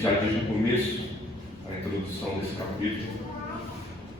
já diz no começo, a introdução desse capítulo,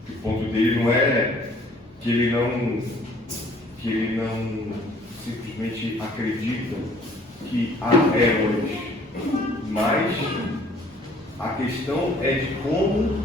que o ponto dele não é que ele não simplesmente acredita que há heróis, mas a questão é de como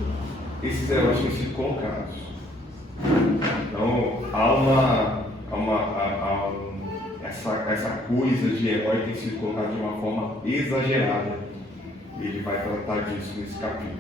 esses heróis têm sido colocados. Então, essa coisa de herói tem sido colocada de uma forma exagerada. E ele vai tratar disso nesse capítulo.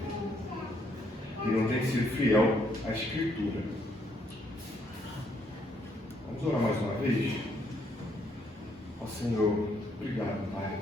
E não tem sido fiel à Escritura. Vamos orar mais uma vez? Ó Senhor, obrigado, Pai,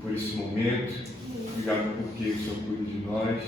por esse momento. Obrigado porque o Senhor cuida de nós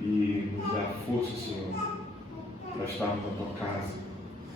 e nos dá força, Senhor, para estarmos na tua casa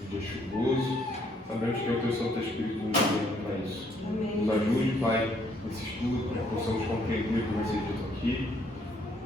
no dia chuvoso. Sabemos que é o teu Santo Espírito nos ajuda para isso. Nos ajude, Pai, nesse estudo, para que possamos compreender o que vai ser dito aqui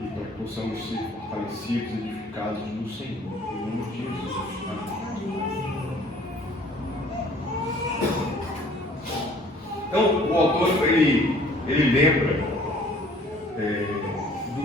e para que possamos ser fortalecidos e edificados no Senhor. Em nome de Jesus. Amém. Então, o autor ele lembra do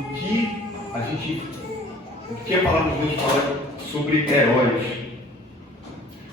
que a palavra de Deus fala sobre heróis.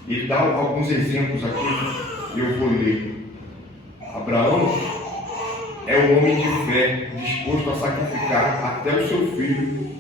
Ele dá alguns exemplos aqui, eu vou ler. Abraão é um homem de fé, disposto a sacrificar até o seu filho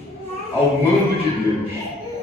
ao mando de Deus,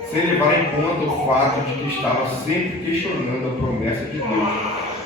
sem levar em conta o fato de que estava sempre questionando a promessa de Deus.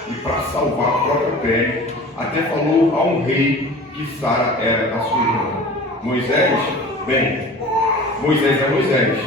E para salvar a própria pele, até falou a um rei que Sara era a sua irmã. Moisés é Moisés.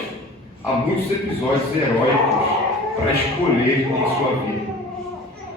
Há muitos episódios heróicos para escolher em sua vida.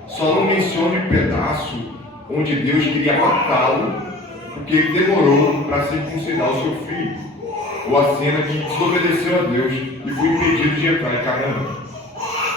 Só não mencione o pedaço onde Deus queria matá-lo porque ele demorou para circuncidar o seu filho, ou a cena que desobedeceu a Deus e foi impedido de entrar em Canaã.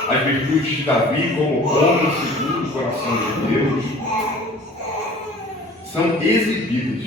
As virtudes de Davi como homem segundo o coração de Deus são exibidas,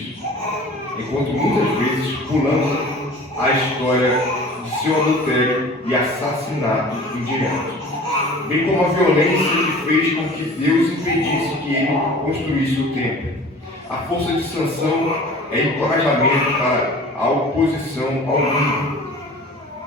enquanto muitas vezes pulamos a história de seu adultério e assassinato indireto, bem como a violência que fez com que Deus impedisse que ele construísse o templo. A força de Sansão é encorajamento para a oposição ao mundo,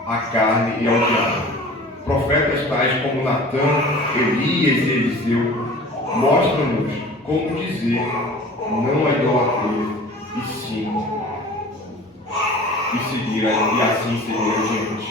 à carne e ao diabo. Profetas tais como Natã, Elias e Eliseu mostram-nos como dizer não a idolatria e seguir e assim seguir adiante.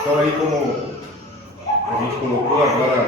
Então aí, como a gente colocou agora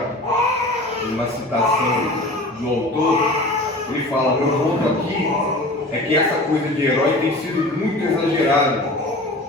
uma citação do autor, ele fala, meu ponto aqui é que essa coisa de herói tem sido muito exagerada,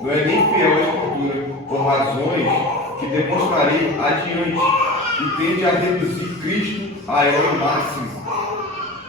não é nem fiel à Escritura, por razões que demonstrarei adiante, e tende a reduzir Cristo a herói máximo,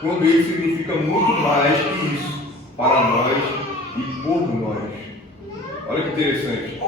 quando ele significa muito mais que isso para nós e por nós. Olha que interessante.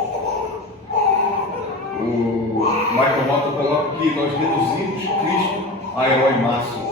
O Michael Mota coloca que nós reduzimos Cristo a herói máximo.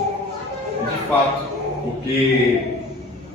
De fato, porque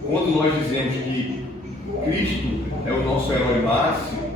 quando nós dizemos que Cristo é o nosso herói máximo,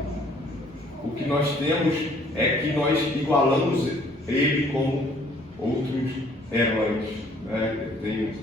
o que nós temos é que nós igualamos ele com outros heróis. Né? Tem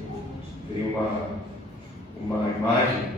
uma imagem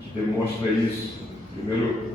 que demonstra isso. Primeiro,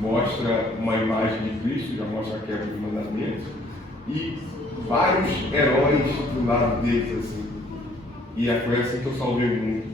mostra uma imagem de Cristo, já mostra a quebra dos mandamentos, e vários heróis do lado deles, assim. E foi assim que eu salvei o mundo,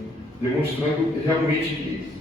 demonstrando que realmente que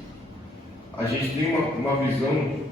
a gente tem uma visão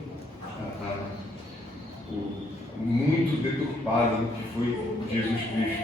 muito deturpada do que foi Jesus Cristo.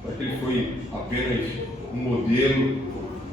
Será que ele foi apenas um modelo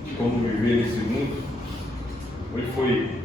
de como viver nesse mundo? Ou ele foi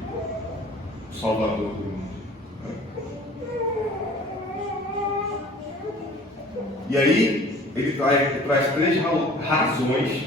o Salvador do mundo? E aí, ele traz três razões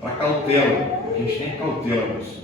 para cautela. A gente tem cautela nisso.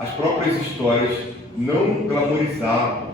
As próprias histórias não glamorizavam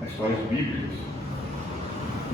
as histórias bíblicas,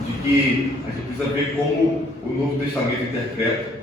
de que a gente precisa ver como o Novo Testamento interpreta,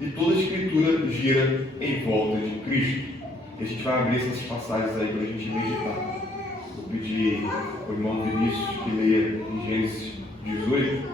e toda a Escritura gira em volta de Cristo. E a gente vai abrir essas passagens aí para a gente meditar. Vou pedir ao irmão Vinícius que leia em Gênesis 18.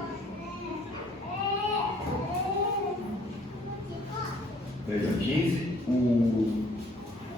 10 a 15. O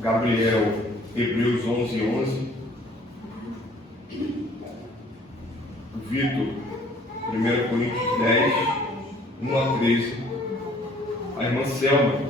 Gabriel, Hebreus 11, 11. O Vitor, 1 Coríntios 10, 1 a 13. A irmã Selma,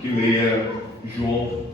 que leia João.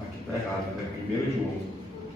Aqui está errado, né? 1 João.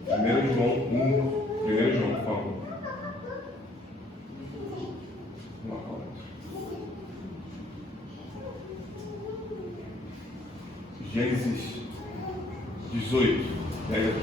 1 João 1. 1 João, por favor. Gênesis 18, 10 a 15.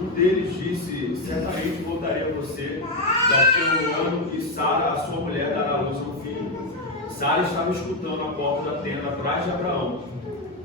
Um deles disse: certamente voltarei a você daqui a um ano, e Sara, a sua mulher, dará à luz a um filho. Sara estava escutando a porta da tenda atrás de Abraão.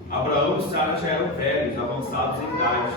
Abraão e Sara já eram velhos, avançados em idade,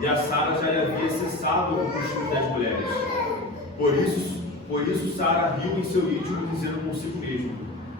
e a Sara já lhe havia cessado o costume das mulheres. Por isso Sara riu em seu íntimo, dizendo consigo mesmo: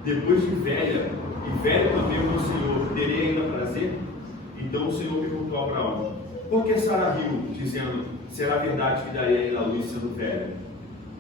depois de velha, e velho também o meu Senhor, terei ainda prazer? Então o Senhor perguntou a Abraão: por que Sara riu, dizendo: será verdade que darei ainda a luz sendo velho?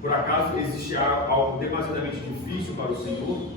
Por acaso existe algo demasiadamente difícil para o Senhor?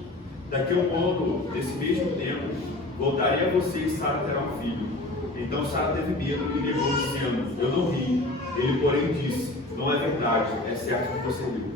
Daqui a um ano, nesse mesmo tempo, voltarei a você e Sara terá um filho. Então Sara teve medo e negou, dizendo: eu não ri. Ele, porém, disse: não é verdade, é certo que você riu.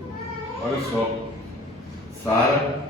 Olha só, Sara,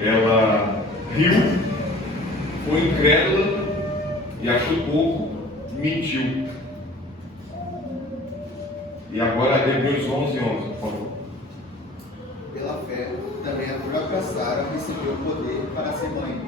ela riu, foi incrédula e achou pouco, mentiu. E agora Hebreus 11, 11, por favor. Pela fé, também a própria Sara recebeu o poder para ser mãe,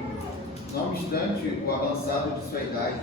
não obstante o avançado de sua idade,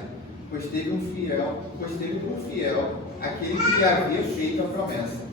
pois teve por fiel aquele que lhe havia feito a promessa.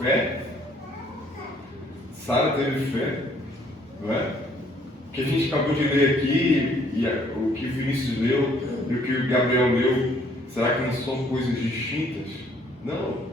Fé? Sara teve fé, não é? O que a gente acabou de ler aqui, e o que o Vinícius leu, e o que o Gabriel leu, será que não são coisas distintas? Não.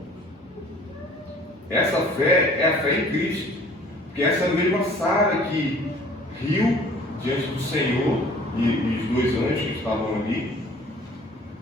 Essa fé é a fé em Cristo, porque essa mesma Sara que riu diante do Senhor e os dois anjos que estavam ali,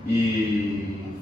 e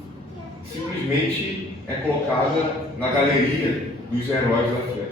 simplesmente é colocada na galeria dos heróis da fé.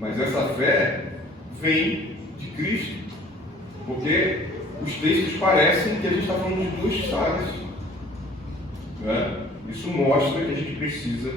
Mas essa fé vem de Cristo, porque os textos parecem que a gente está falando de duas Saras, né? Isso mostra que a gente precisa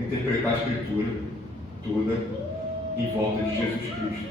interpretar a Escritura toda em volta de Jesus Cristo.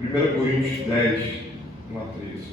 1 Coríntios 10, 1 a 13.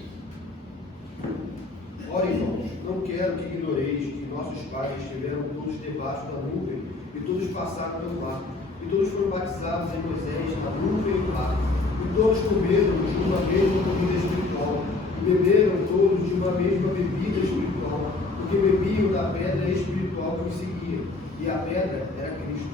Ora, irmãos, não quero que ignoreis que nossos pais estiveram todos debaixo da nuvem, e todos passaram pelo mar, e todos foram batizados em Moisés na nuvem e no mar, e todos comeram de uma mesma comida espiritual, e beberam todos de uma mesma bebida espiritual, porque bebiam da pedra espiritual que os seguia, e a pedra era Cristo.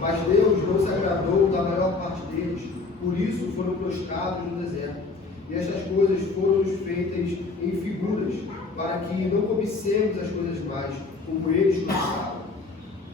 Mas Deus não se agradou da maior parte deles, por isso foram prostrados no deserto. E estas coisas foram feitas em figuras, para que não cobicemos as coisas mais, como eles cobiçavam.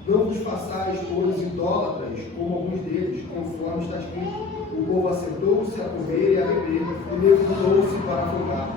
Não vos façais, pois, idólatras, como alguns deles, conforme está escrito: o povo assentou-se a comer e a beber, e levantou-se para afogar.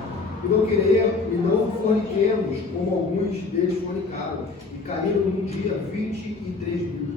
E não forniquemos, como alguns deles fornicaram, e caíram num dia 23.000.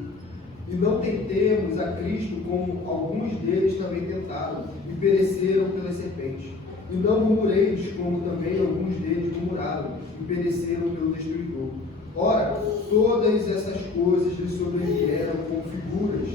E não tentemos a Cristo, como alguns deles também tentaram, e pereceram pelas serpentes. E não murmureis, como também alguns deles murmuraram, e pereceram pelo destruidor. Ora, todas essas coisas lhe sobrevieram como figuras,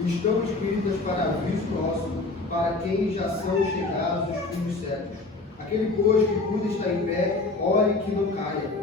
e estão escritas para aviso nosso, para quem já são chegados os fins dos séculos. Aquele, pois, que cuida está em pé, ore que não caia.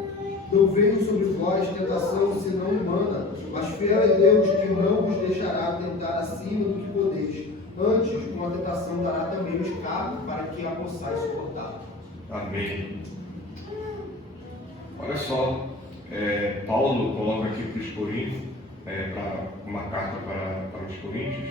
Não veio sobre vós tentação senão humana, mas fiel é Deus, que não vos deixará tentar acima do que podeis. Antes, com a tentação dará também o escape, para que a possais suportar. Amém. Olha só, Paulo coloca aqui para os Coríntios, uma carta para os Coríntios,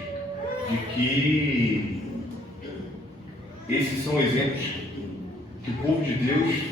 de que esses são exemplos que o povo de Deus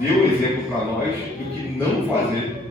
deu exemplo para nós do que não fazer.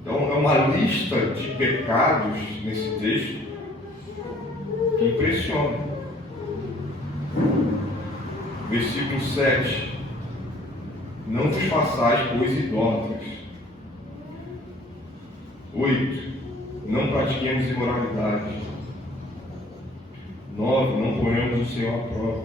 Então, é uma lista de pecados nesse texto que impressiona. Versículo 7. Não vos façais, pois, idólatras. 8. Não pratiquemos imoralidade. 9. Não ponhamos o Senhor à prova.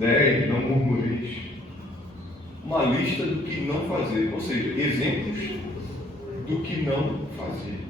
10. Não murmureis. Uma lista do que não fazer, ou seja, exemplos do que não fazer.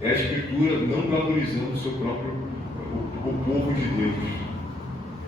É a Escritura não valorizando o seu próprio, o povo de Deus.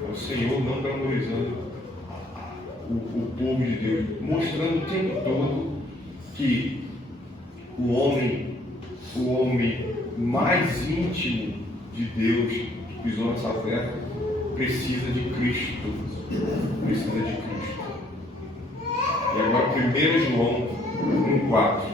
É o Senhor não valorizando o povo de Deus, mostrando o tempo todo que o homem mais íntimo de Deus que pisou nessa terra precisa de Cristo. Precisa de Cristo. E agora 1 João 1,4.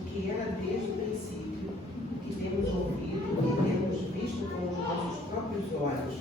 O que era desde o princípio, o que temos ouvido, o que temos visto com os nossos próprios olhos,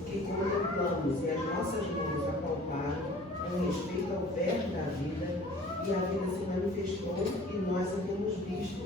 o que contemplamos e as nossas mãos apalparam com respeito ao verbo da vida, e a vida se manifestou e nós a temos visto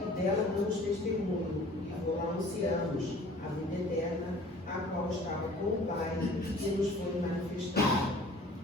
e dela damos testemunho e o anunciamos, a vida eterna, a qual estava com o Pai e nos foi manifestada.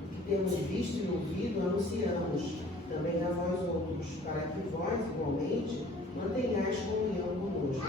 O que temos visto e ouvido anunciamos também a vós outros, para que vós, igualmente, mantenhais comunhão conosco.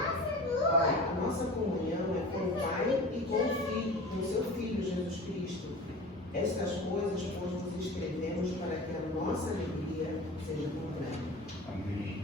Pai, a nossa comunhão é com o Pai e com o Filho, com o seu Filho, Jesus Cristo. Estas coisas, pois, vos escrevemos para que a nossa alegria seja completa. Amém.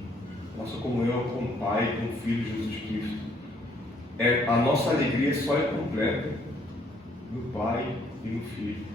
Nossa comunhão com o Pai e com o Filho Jesus Cristo. A nossa alegria só é completa no Pai e no Filho.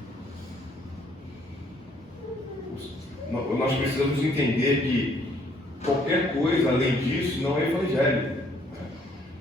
Nós precisamos entender que qualquer coisa além disso não é evangelho.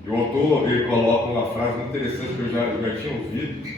E o autor ele coloca uma frase muito interessante que eu já tinha ouvido.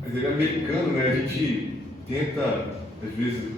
Mas ele é americano, né? A gente tenta, às vezes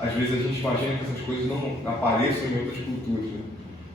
a gente imagina que essas coisas não apareçam em outras culturas. Né?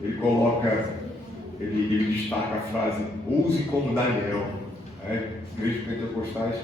Ele coloca, ele destaca a frase, ouse como Daniel. Igrejas pentecostais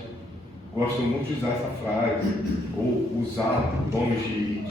gostam muito de usar essa frase, ou usar nomes de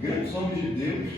grandes homens de Deus.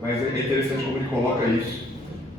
Mas é interessante como ele coloca isso,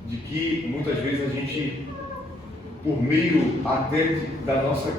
de que muitas vezes a gente, por meio até da nossa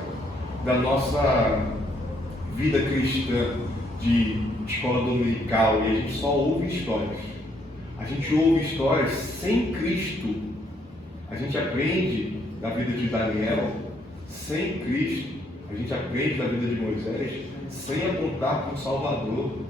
vida cristã, de escola dominical, e a gente só ouve histórias. A gente ouve histórias sem Cristo. A gente aprende da vida de Daniel sem Cristo. A gente aprende da vida de Moisés sem apontar para o Salvador.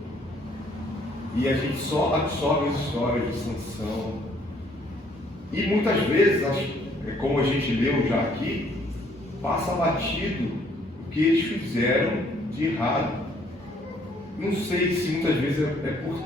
E a gente só absorve as histórias de Sansão. E muitas vezes, como a gente leu já aqui, passa batido o que eles fizeram de errado. Não sei se muitas vezes é por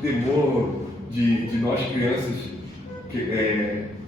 temor de nós crianças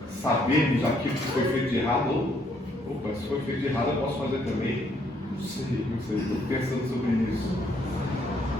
sabermos aquilo que foi feito de errado, ou, opa, se foi feito de errado eu posso fazer também. Não sei, estou pensando sobre isso.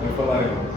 Vai falar,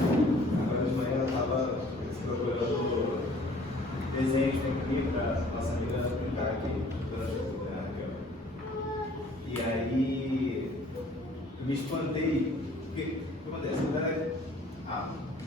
Agora de manhã eu estava procurando desenhos comigo para nossa amiga brincar aqui durante a câmera. E aí eu me espantei, porque o que acontece?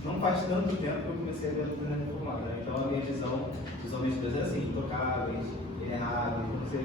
Não faz tanto tempo que eu comecei a ver a doutrina reformada, né? Então a minha visão dos homens de Deus é assim, intocáveis, errados, como se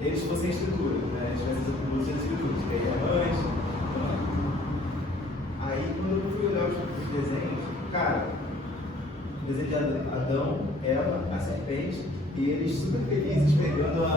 eles fossem escritura, né? Eles tivessem as atributos das escrituras, que é antes. Aí quando eu fui olhar os desenhos, cara, o desenho de Adão, Eva, a serpente, e eles super felizes pegando a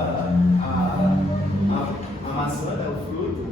maçã, né, o fruto,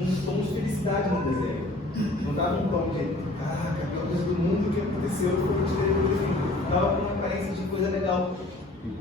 um tom de felicidade no desenho. Não dava um tom de, caraca, aquela coisa do mundo que aconteceu, estava com uma aparência de coisa legal.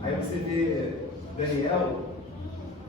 Aí você vê Daniel,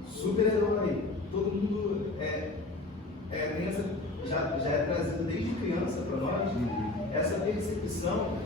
super herói, todo mundo tem essa, já é trazido desde criança para nós, essa percepção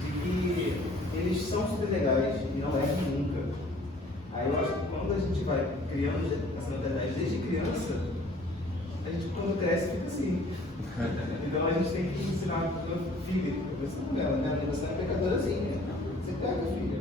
de que eles são super legais e não erram nunca. Aí eu acho que quando a gente vai criando essa mentalidade desde criança, a gente quando cresce fica assim. Então a gente tem que ensinar para o filho, você não é pecadora assim, né? Você pega, filho.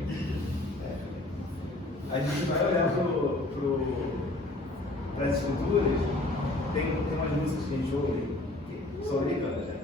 A gente vai olhar para as escrituras, tem umas músicas que a gente ouve, que são americanas, né?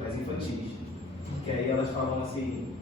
Mas infantis. Que aí elas falam assim,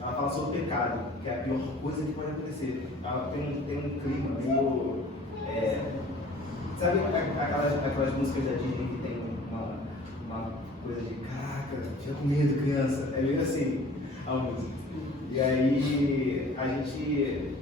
ela fala sobre o pecado, que é a pior coisa que pode acontecer. Ela tem um clima meio... sabe aquelas músicas da Disney que tem uma coisa de caraca, tinha com medo, criança? É meio assim a música. E aí a gente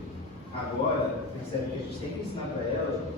agora percebe que a gente tem que ensinar para ela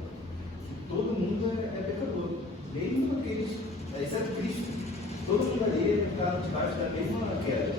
que todo mundo é pecador, mesmo aqueles, exceto Cristo. Todo mundo ali está debaixo da mesma queda.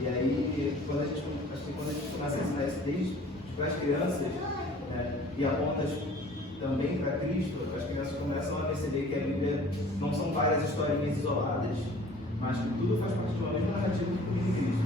E aí, quando a gente começa a ensinar isso desde para as crianças, né, e aponta também para Cristo, as crianças começam a perceber que a Bíblia não são várias historinhas isoladas, mas que tudo faz parte de uma mesma narrativa de Cristo.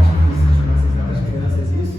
Acho que se a gente começa a ensinar para as crianças isso,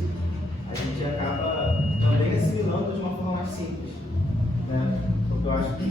a gente acaba também assimilando de uma forma mais simples. Né? Porque eu acho que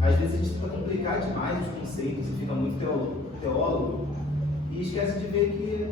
às vezes a gente tenta complicar demais os conceitos e fica muito teólogo e esquece de ver que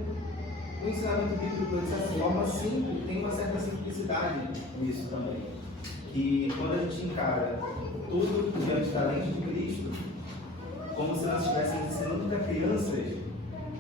o ensinamento bíblico, de certa forma, sim, tem uma certa simplicidade nisso também. E quando a gente encara tudo diante da lente de Cristo, como se nós estivéssemos ensinando para crianças,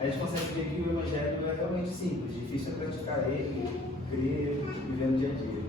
a gente consegue ver que o Evangelho é realmente simples, difícil de praticar ele, crer e viver no dia a dia.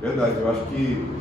Verdade, eu acho que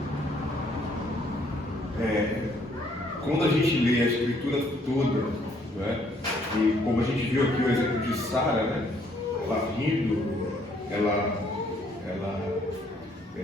quando a gente lê a escritura toda, né, e como a gente viu aqui o exemplo de Sara, né, ela rindo, ela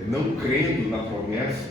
não crendo na promessa,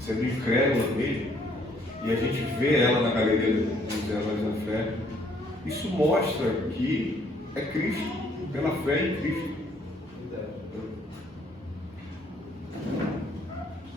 sendo incrédula nele, e a gente vê ela na galeria dos heróis da fé, isso mostra que é Cristo, pela fé em Cristo.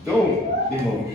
Então, irmãos,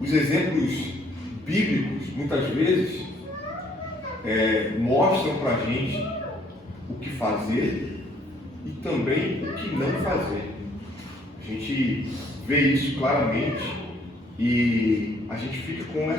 os exemplos bíblicos, muitas vezes, mostram para a gente o que fazer e também o que não fazer. A gente vê isso claramente e a gente fica com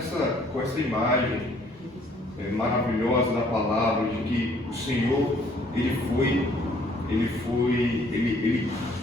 essa imagem maravilhosa da palavra de que o Senhor, ele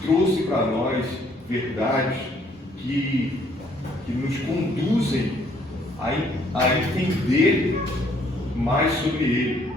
trouxe para nós verdades que nos conduzem a entender mais sobre Ele.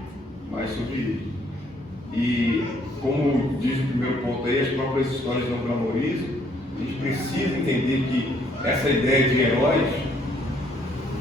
E como diz o primeiro ponto aí, as próprias histórias não glamorizam, a gente precisa entender que essa ideia de heróis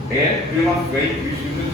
é pela fé em Cristo Jesus.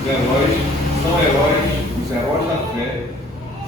Os heróis são heróis, os heróis da fé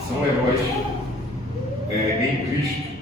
são heróis em Cristo.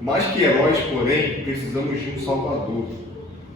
Mais que heróis, porém, precisamos de um Salvador.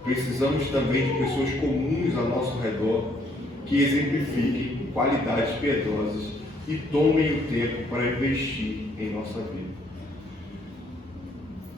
Precisamos também de pessoas comuns ao nosso redor que exemplifiquem qualidades piedosas e tomem o tempo para investir em nossa vida.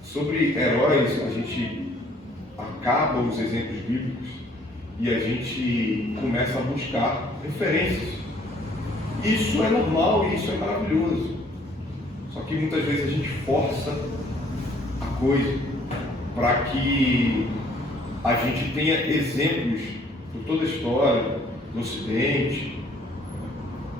Sobre heróis, a gente acaba os exemplos bíblicos e a gente começa a buscar referências. Isso é normal e isso é maravilhoso. Só que muitas vezes a gente força a coisa para que a gente tenha exemplos por toda a história do Ocidente,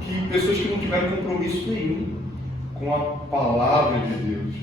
que pessoas que não tiveram compromisso nenhum com a palavra de Deus,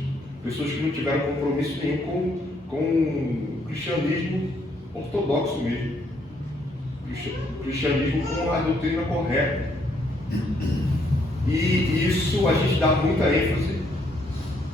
pessoas que não tiveram compromisso nenhum com o cristianismo ortodoxo mesmo, cristianismo com a doutrina correta. E isso a gente dá muita ênfase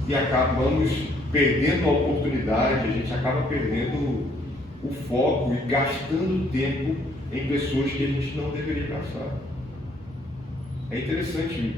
e acabamos perdendo a oportunidade, a gente acaba perdendo o foco e gastando tempo em pessoas que a gente não deveria gastar. É interessante,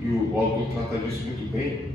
e o autor trata disso muito bem,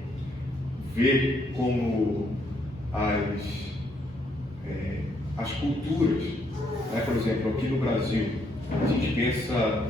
ver como as culturas, né? Por exemplo, aqui no Brasil, a gente pensa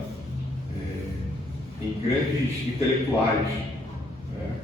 em grandes intelectuais, né?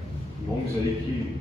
Nomes aí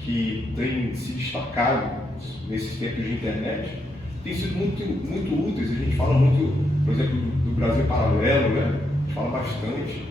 que têm se destacado nesses tempos de internet, têm sido muito úteis. A gente fala muito, por exemplo, do Brasil Paralelo, né? A gente fala bastante, a gente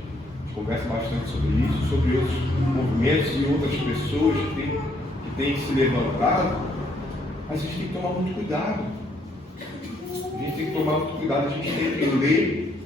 conversa bastante sobre isso, sobre outros movimentos e outras pessoas que têm se levantado, mas a gente tem que tomar muito cuidado. A gente tem que tomar muito cuidado, a gente tem que ler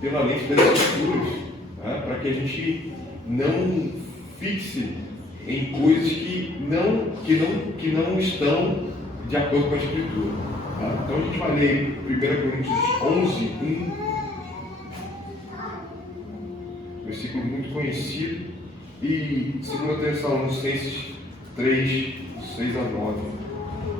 pela lente das Escrituras, né? Para que a gente não fixe em coisas que não estão de acordo com a Escritura. Tá? Então a gente vai ler 1 Coríntios 11, 1, versículo muito conhecido, e 2 Tessalonicenses 3, 6 a 9.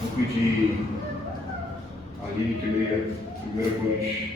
Vou pedir a Aline que leia 1 Coríntios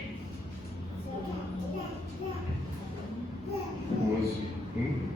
11, 1.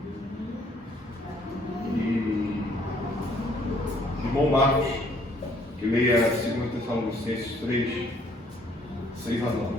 E irmão Marcos, que leia 2 Tessalonicenses 3, 6 a 9.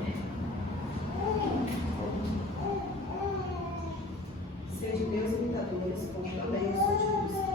Sede meus imitadores, como também eu sou de Cristo.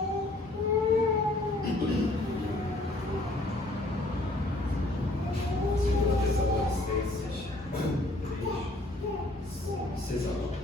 Segunda Tessalonicenses 3, 6 a 9.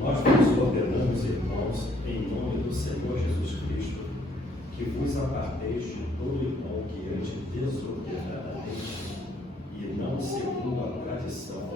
Nós vos ordenamos, irmãos, em nome do Senhor Jesus Cristo, que vos aparteis de todo irmão que ande desordenadamente e não segundo a tradição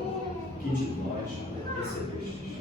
que de nós recebestes.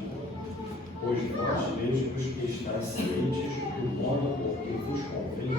Pois vós mesmos estáis cientes do modo por que vos convém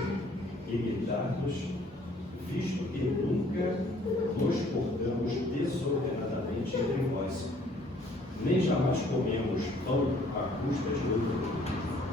imitar-nos, visto que nunca nos portamos desordenadamente entre vós, nem jamais comemos pão à custa de outro.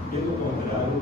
Pelo contrário,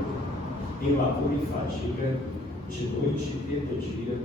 em labor e fadiga, de noite e de dia,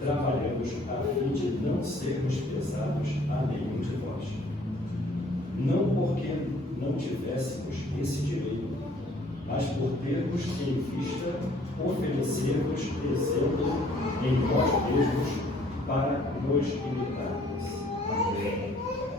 trabalhamos a fim de não sermos pesados a nenhum de vós. Não porque não tivéssemos esse direito, mas por termos em vista oferecer-vos exemplo em nós mesmos para nos imitarmos. Amém.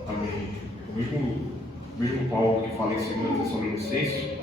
Amém. O mesmo Paulo que fala em 2 Tessalonicenses,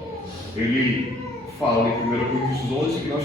ele fala em 1 Coríntios 11 que nós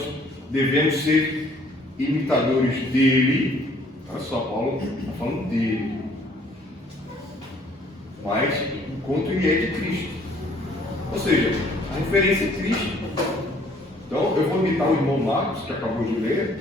devemos ser imitadores dele. Olha só, Paulo está falando dele, mas enquanto ele é de Cristo, ou seja, a referência é Cristo. Então eu vou imitar o irmão Marcos, que acabou de ler,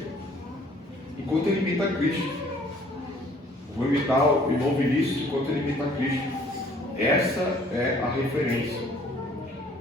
enquanto ele imita Cristo. Eu vou imitar o irmão Vinícius enquanto ele imita Cristo. Essa é a referência.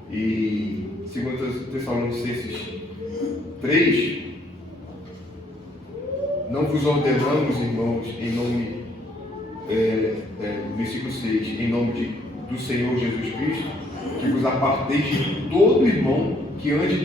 E 2 Tessalonicenses 3, não vos ordenamos, irmãos, em nome, versículo 6, em nome do Senhor Jesus Cristo, que vos aparteis de todo irmão que ande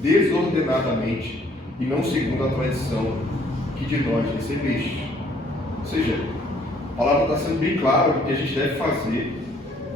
desordenadamente e não segundo a tradição que de nós recebestes. Ou seja, a palavra está sendo bem clara o que a gente deve fazer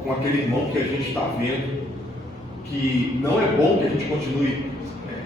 com aquele irmão que a gente está vendo, que não é bom que a gente continue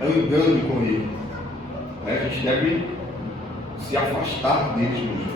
andando com ele. A gente deve se afastar deles mesmo.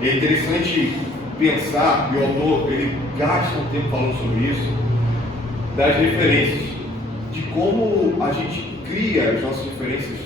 É interessante pensar, e o autor ele gasta um tempo falando sobre isso, das referências, de como a gente cria as nossas referências,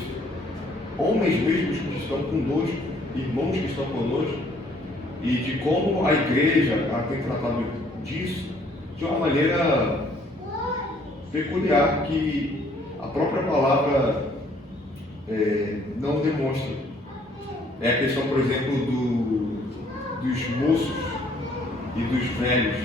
homens mesmos que estão conosco, irmãos que estão conosco, e de como a igreja tem tratado disso de uma maneira peculiar, que a própria palavra não demonstra. É a questão, por exemplo, dos moços e dos velhos.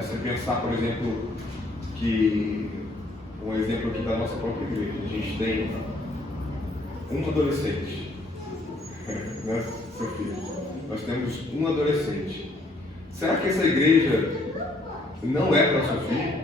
Você pensar, por exemplo, que um exemplo aqui da nossa própria igreja, a gente tem um adolescente, né, Sofia? Nós temos um adolescente. Será que essa igreja não é para a Sofia?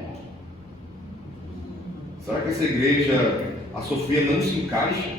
Será que essa igreja, a Sofia não se encaixa?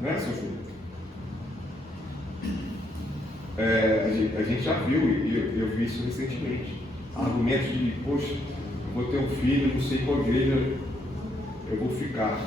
Não é, Sofia? A gente já viu, e eu vi isso recentemente, argumentos de, poxa, eu vou ter um filho, não sei qual igreja eu vou ficar.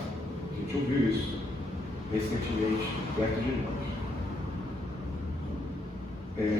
A gente ouviu isso recentemente, perto de nós.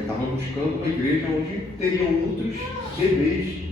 Estava buscando uma igreja onde teriam outros bebês.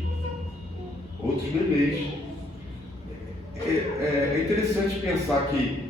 É interessante pensar que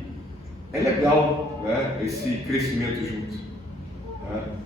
é legal, né, esse crescimento junto. Né?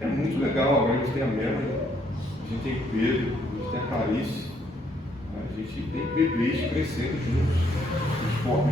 É muito legal. Agora a gente tem a Mela, a gente tem o Pedro, a gente tem a Clarice, né? A gente tem bebês crescendo juntos.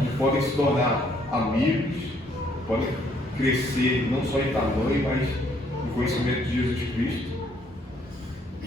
Eles podem se tornar amigos, podem crescer não só em tamanho, mas no conhecimento de Jesus Cristo.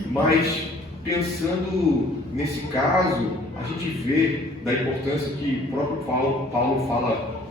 Mas pensando nesse caso, a gente vê da importância que o próprio Paulo fala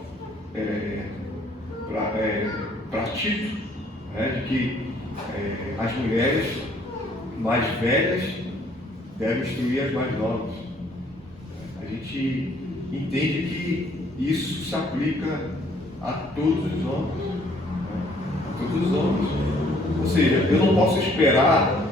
para Tito, né, de que as mulheres mais velhas devem instruir as mais novas. A gente entende que isso se aplica a todos os homens, né? A todos os homens. Ou seja, eu não posso esperar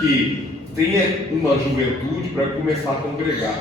que tenha uma juventude para começar a congregar.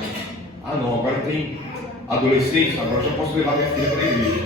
Ah não, agora tem adolescência, agora eu já posso levar minha filha para a igreja.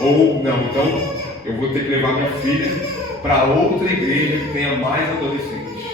Ou não, então eu vou ter que levar minha filha para outra igreja que tenha mais adolescentes.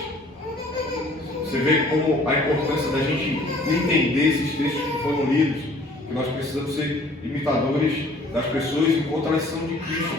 Você vê como a importância da gente entender esses textos que foram lidos, que nós precisamos ser imitadores das pessoas enquanto elas são de Cristo.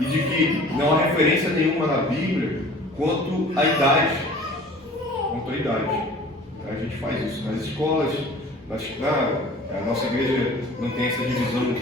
E de que não há referência nenhuma na Bíblia quanto à idade. A gente faz isso nas escolas, a nossa igreja não tem essa divisão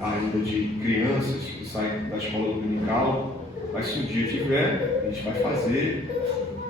ainda de crianças que saem da escola dominical, mas se um dia tiver, a gente vai fazer,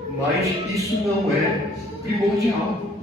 mas isso não é primordial.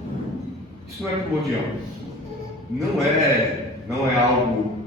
Isso não é primordial. Não é algo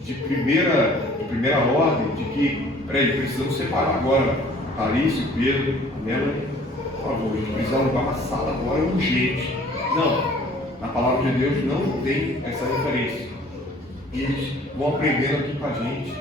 de primeira ordem, de que, precisamos separar agora Clarice, Pedro, a Melanie, por favor, a gente precisa alugar uma sala agora urgente. Não, na palavra de Deus não tem essa referência. E eles vão aprendendo aqui com a gente,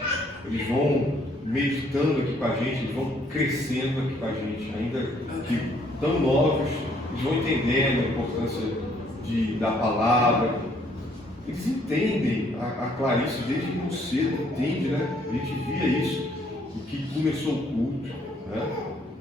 eles vão meditando aqui com a gente, eles vão crescendo aqui com a gente, ainda que tão novos, eles vão entendendo a importância da palavra. Eles entendem, a Clarice desde muito cedo entende, né? A gente via isso, o que começou o culto, né?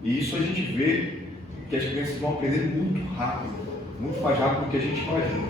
E isso a gente vê que as crianças vão aprender muito rápido, muito mais rápido do que a gente imagina.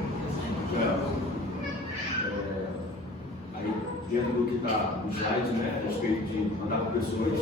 Aí, dentro do que está no slide, né, a respeito de andar com pessoas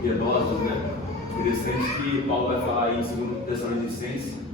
piedosas, né? Interessante que Paulo vai falar aí em 2 Tessalonicenses,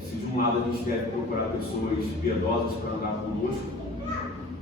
se de um lado a gente deve procurar pessoas piedosas para andar conosco,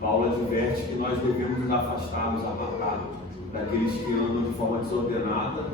Paulo adverte que nós devemos nos afastar, nos apartar daqueles que andam de forma desordenada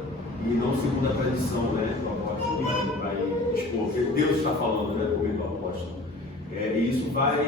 e não segundo a tradição, né, que o apóstolo vai expor, que Deus está falando, né, por meio do apóstolo. E isso vai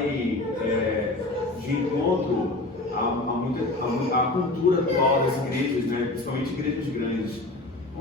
de encontro à cultura atual das igrejas, né, principalmente igrejas grandes,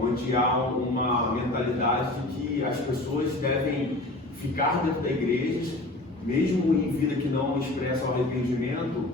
onde há uma mentalidade de que as pessoas devem ficar dentro da igreja, mesmo em vida que não expressa o arrependimento,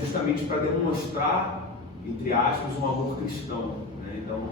justamente para demonstrar, entre aspas, um amor cristão, né? Então,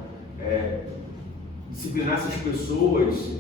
disciplinar essas pessoas,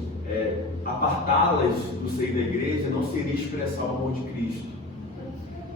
apartá-las do seio da igreja, não seria expressar o amor de Cristo.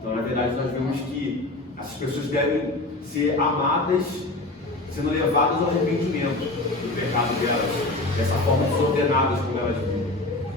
Então, na verdade, nós vemos que essas pessoas devem ser amadas, sendo levadas ao arrependimento do pecado delas, dessa forma desordenadas como elas vivem.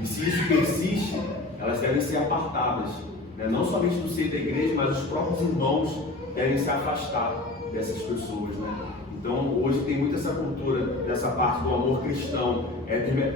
E se isso persiste, elas devem ser apartadas, né? Não somente do seio da igreja, mas os próprios irmãos devem se afastar dessas pessoas, né? Então, hoje tem muito essa cultura, dessa parte do amor cristão,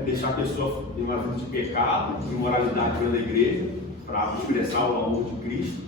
deixar a pessoa em uma vida de pecado, de imoralidade dentro da igreja, para expressar o amor de Cristo.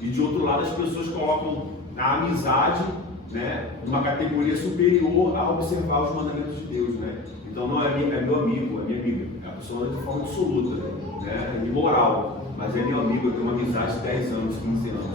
E de outro lado, as pessoas colocam a amizade, né, numa categoria superior a observar os mandamentos de Deus, né? Então não é meu amigo, é minha amiga. A pessoa de forma absoluta, né? É imoral, mas é meu amigo, eu tenho uma amizade de 10 anos, 15 anos.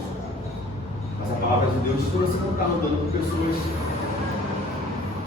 Mas a palavra de Deus diz que você não está andando com pessoas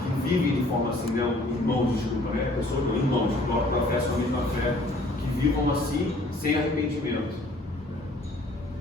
que vivem de forma assim, né? Irmãos, desculpa, né? Pessoas não, irmãos, que professam a mesma fé, que vivam assim, sem arrependimento.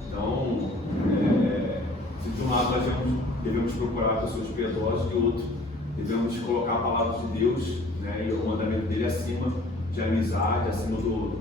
Então, se de um lado nós devemos procurar pessoas piedosas, de outro devemos colocar a palavra de Deus, né, e o mandamento dele acima de amizade, acima do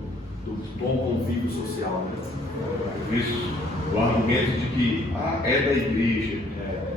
bom convívio social. Né? Isso, o argumento de que é da igreja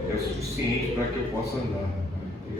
é o suficiente para que eu possa andar.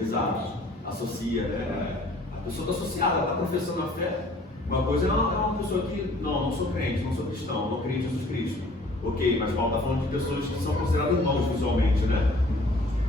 Exato, associa, né? A pessoa está associada, ela está professando a fé. Uma coisa é uma pessoa que, não sou crente, não sou cristão, não creio em Jesus Cristo. Ok, mas Paulo está falando de pessoas que são consideradas irmãos visualmente, né?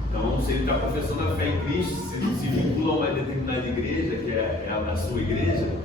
Então, se ele está professando a fé em Cristo, se vincula a uma determinada igreja, que é a sua igreja,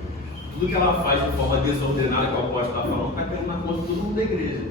tudo que ela faz de forma desordenada, que o apóstolo está falando, está caindo na conta de todo mundo da igreja,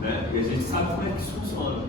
né? E a gente sabe como é que isso funciona,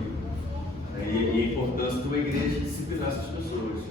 e a importância de uma igreja disciplinar essas pessoas.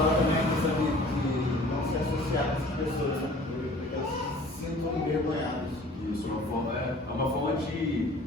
fala também de não se associar com essas pessoas, né? Porque elas se sintam envergonhadas. Isso é uma forma de.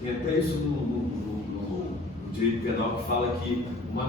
Tem até isso no direito penal que fala que uma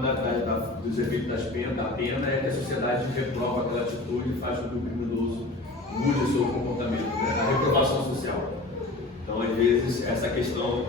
dos efeitos da pena é que a sociedade reprova aquela atitude e faz com que o criminoso mude o seu comportamento, né? A reprovação social. Então, às vezes, essa questão,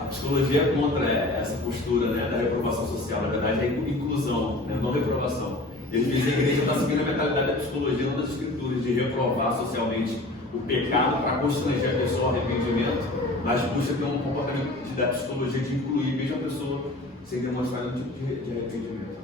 a psicologia é contra essa postura, né, da reprovação social. Na verdade, é inclusão, né, não reprovação. Às vezes a igreja está seguindo a mentalidade da psicologia, não das escrituras, de reprovar socialmente o pecado para constranger a pessoa ao arrependimento, mas busca ter um comportamento da psicologia de incluir mesmo a pessoa sem demonstrar nenhum tipo de arrependimento.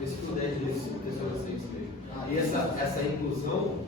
Versículo 10 desse adolescente mesmo. E essa inclusão,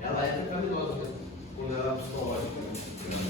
ela é pecaminosa, né? Quando ela é psicológica, né?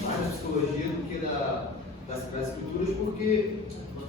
Mais na psicologia do que das escrituras, porque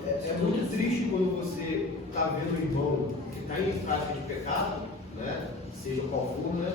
é muito triste quando você está vendo um irmão que está em prática de pecado, né? Seja qual for, né?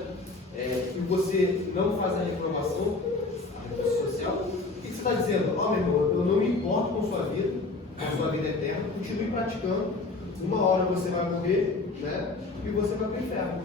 E você não faz a reprovação social. O que você está dizendo? Ó, meu irmão, eu não me importo com sua vida eterna, continue praticando. Uma hora você vai morrer, né? E você vai para o inferno.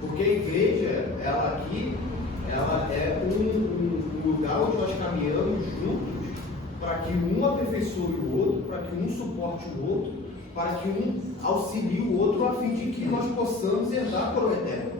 Porque a igreja, ela aqui, ela é um lugar onde nós caminhamos juntos para que um aperfeiçoe o outro, para que um suporte o outro, para que um auxilie o outro, a fim de que nós possamos herdar para o eterno.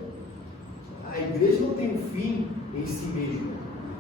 A igreja não tem um fim em si mesma.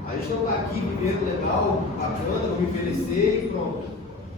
A gente não está aqui vivendo legal, bacana, vamos envelhecer e pronto.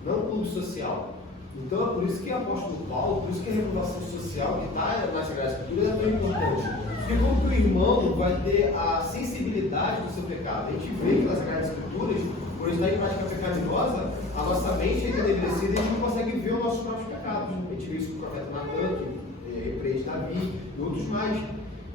Não clube social. Então é por isso que o apóstolo Paulo, por isso que a reprovação social que está na Sagrada Escritura é tão importante. Porque como que o irmão vai ter a sensibilidade do seu pecado? A gente vê que nas Sagradas Escrituras, por estar em prática pecaminosa, a nossa mente é enegrecida e a gente não consegue ver os nossos próprios pecados. A gente vê isso no profeta Natan, que repreende Davi e outros mais.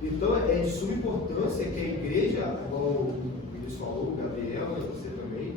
Então é de suma importância que a igreja, como o Vinícius falou, o Gabriel, você também,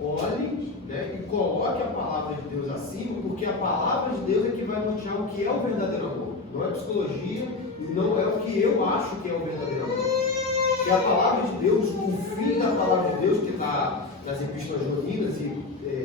olhe, né, e coloque a palavra de Deus acima, porque a palavra de Deus é que vai mostrar o que é o verdadeiro amor. Não é psicologia e não é o que eu acho que é o verdadeiro amor. Que a palavra de Deus, o fim da palavra de Deus, que está nas epístolas joaninas e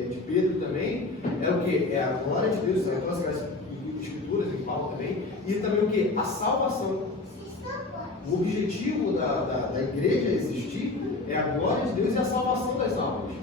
de Pedro também, é o que? É a glória de Deus, é as escrituras, em Paulo também, e também o que? A salvação. O objetivo da igreja existir é a glória de Deus e a salvação das almas.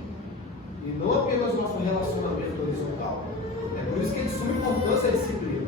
E não apenas o nosso relacionamento horizontal. É por isso que é de suma importância a disciplina.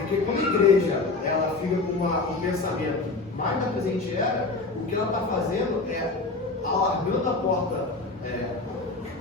Porque quando a igreja ela fica com um pensamento mais da presente era, o que ela está fazendo é alargando a porta,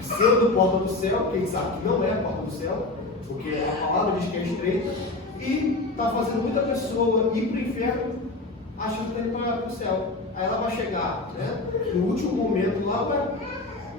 sendo porta do céu, quem sabe que não é a porta do céu, porque a palavra diz que é estreita, e está fazendo muita pessoa ir para o inferno achando que ele vai para o céu. Aí ela vai chegar, né? No último momento lá,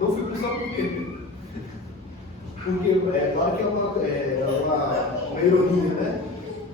não fui para o céu por quê? Porque, claro que é uma ironia, né?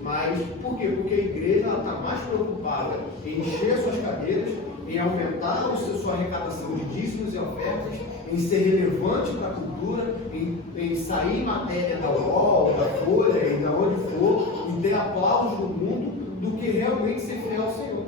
Mas por quê? Porque a igreja está mais preocupada em encher as suas cadeiras, em aumentar sua arrecadação de dízimos e ofertas, em ser relevante para a cultura, em sair matéria da UOL, da Folha, e da onde for, em ter aplausos no mundo, do que realmente ser fiel ao Senhor.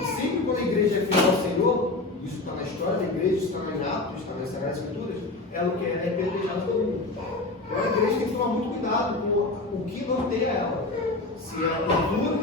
E sempre quando a igreja é fiel ao Senhor, isso está na história da igreja, isso está em Atos, está nas Sagradas Escrituras, ela o que é apedrejada pelo mundo. Então a igreja tem que tomar muito cuidado com o que norteia ela. Se é a cultura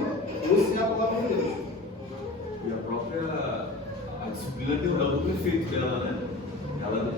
ou se é a palavra de Deus. E a própria disciplina deu o efeito dela, né? Ela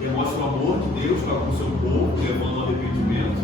demonstra o amor de Deus para com o seu povo, levando ao arrependimento,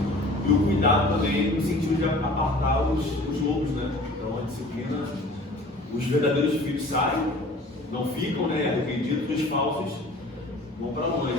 e o cuidado também no sentido de apartar os lobos, né? Então a disciplina, os verdadeiros filhos saem, não ficam, né, arrependidos, os falsos vão para longe.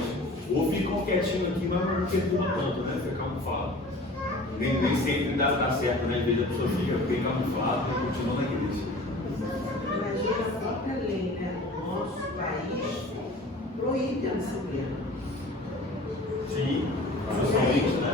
Ou ficam quietinhos aqui, mas não perturbam tanto, né? Fica camuflado. Nem sempre dá certo, né? Às vezes a pessoa fica bem camuflada e continua na igreja. Imagina a própria lei, né? O nosso país proíbe a disciplina. Sim, justamente, né?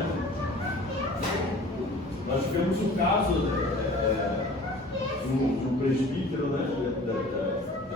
Nós tivemos um caso de um presbítero, né, da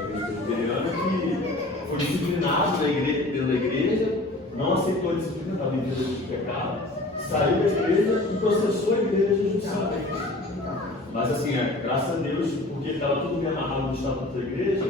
igreja presbiteriana que foi disciplinado pela igreja, não aceitou a disciplina, estava em vida de pecado, saiu da igreja e processou a igreja judicialmente. Mas assim, graças a Deus, porque estava tudo bem amarrado no estatuto da igreja,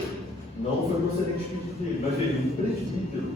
não foi procedente o espírito dele. Mas ele, um presbítero,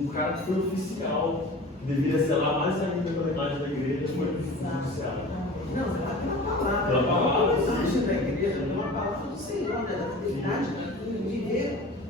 um cara que foi oficial deveria selar mais ainda pela imagem da igreja, foi judiciário. Não, pela palavra. Pela palavra. O existe da igreja, uma palavra do Senhor, né? Da fidelidade, de viver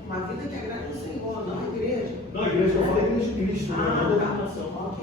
uma vida que agrade ao Senhor, não a igreja. Não, a igreja, eu falei igreja de Cristo, não é denominação. Ok.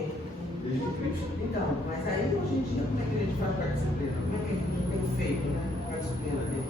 Igreja de Cristo. Então, mas aí hoje em dia, como é que a gente faz para a disciplina? Como é que a gente tem feito, né? Para a disciplina dele?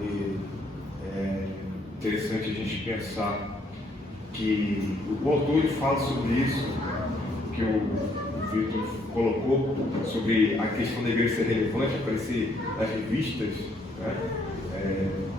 E é interessante a gente pensar que o autor ele fala sobre isso, que o Vitor colocou, sobre a questão da igreja ser relevante, aparecer nas revistas, né?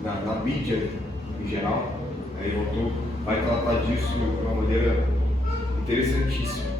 Na mídia em geral. O autor vai tratar disso de uma maneira interessantíssima.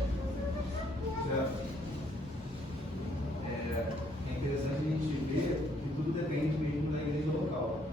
É interessante a gente ver que tudo depende mesmo da igreja local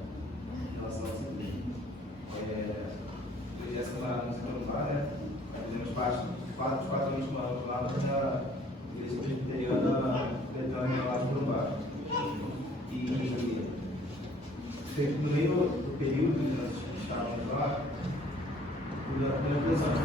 em relação à disciplina. Eu já semana no Celular, né? Fizemos parte de 4 anos que moramos lá na igreja presbiteriana Betânia lá de Corumbá. E no meio do período que nós estávamos lá, na impressão que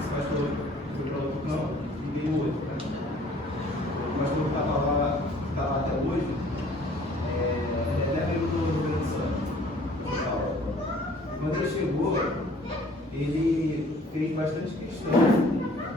esse pastor foi para outro campo e veio outro. Né? O pastor que estava lá, está lá até hoje, ele é meio do Rio Grande do Sul. Quando ele chegou, ele fez bastante questão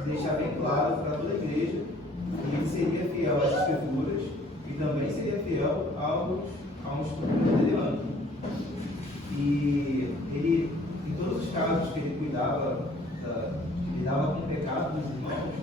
de deixar bem claro para toda a igreja que ele seria fiel às escrituras e também seria fiel a um estudo presbiteriano. E ele, em todos os casos que ele lidava com o pecado dos irmãos,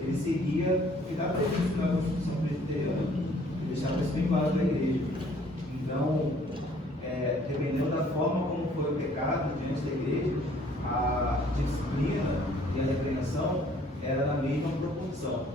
ele seguia o que estava previsto na Constituição presbiteriana, deixava isso bem claro para a igreja. Então, dependendo da forma como foi o pecado diante da igreja, a disciplina e a repreensão era na mesma proporção.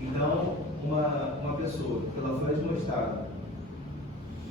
Então, uma pessoa, pela foi admoestada,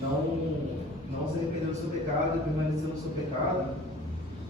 não se arrependeu do seu pecado e permaneceu no seu pecado,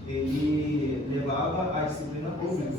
ele levava a disciplina pública,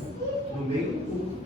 no meio do culto,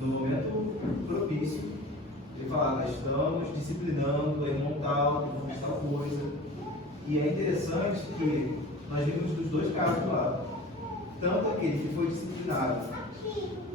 no momento propício. Ele falava, estamos disciplinando o irmão tal, tal coisa. E é interessante que nós vimos dos dois casos lá. Tanto aquele que foi disciplinado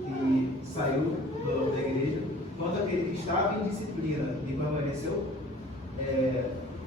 e saiu da igreja, quanto aquele que estava em disciplina e permaneceu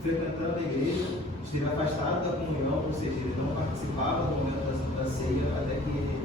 frequentando a igreja, esteve afastado da comunhão, ou seja, ele não participava do momento da Santa Ceia até que ele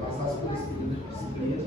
passasse por esse período de disciplina.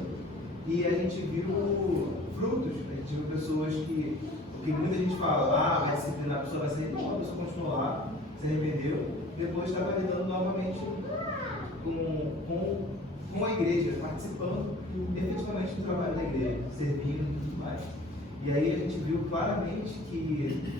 E a gente viu frutos, a gente viu pessoas que muita gente fala, vai disciplinar, a pessoa vai ser, não, a pessoa continuou lá, se arrependeu, depois estava lidando novamente com a igreja, participando efetivamente do trabalho da igreja, servindo e tudo mais. E aí a gente viu claramente que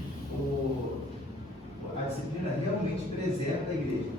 a disciplina realmente preserva a igreja,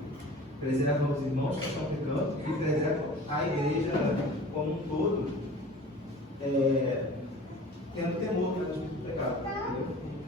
preserva os irmãos que estão pecando e preserva a igreja como um todo, tendo temor do pecado. Entendeu?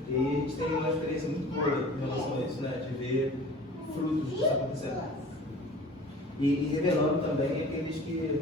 E a gente tem uma experiência muito boa em relação a isso, né? De ver frutos disso acontecendo. E revelando também aqueles que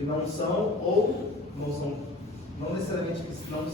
não são, ou não necessariamente que não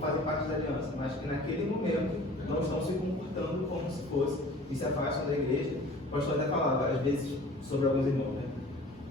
fazem parte da aliança, mas que naquele momento não estão se comportando como se fosse e se afastam da igreja. O pastor até falava, às vezes, sobre alguns irmãos, né?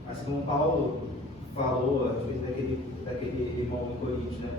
Assim como Paulo falou, às vezes, daquele irmão em Coríntios, né?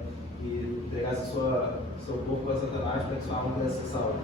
Que entregasse seu corpo a Satanás para que sua alma pudesse ser salva.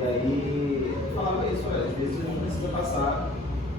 E aí, ele falava isso, olha, às vezes o irmão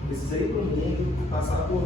precisa ir para o mundo, passar por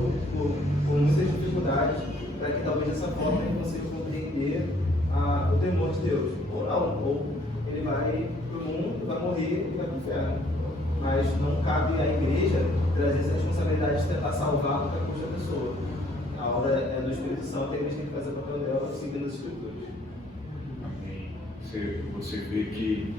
muitas dificuldades, para que talvez dessa forma ele consiga compreender o temor de Deus. Ou não, ou ele vai para o mundo, vai morrer e vai para o inferno. Mas não cabe à igreja trazer essa responsabilidade de tentar salvar qualquer custo da pessoa. A obra é do Espírito Santo e a igreja tem que fazer o papel dela seguindo as Escrituras. Amém. Você vê que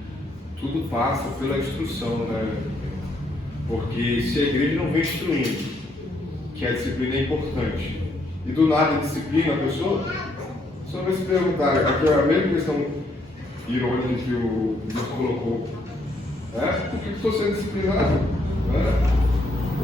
tudo passa pela instrução, né? Porque se a igreja não vem instruindo que a disciplina é importante, e do nada a disciplina a pessoa vai se perguntar, aqui é a mesma questão irônica que o Deus colocou, por que eu estou sendo disciplinado?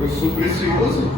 Eu sou precioso,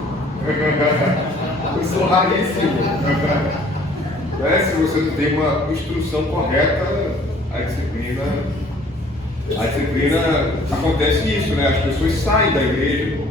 eu sou raríssimo. Se você não tem uma instrução correta, a disciplina acontece isso, né? As pessoas saem da igreja,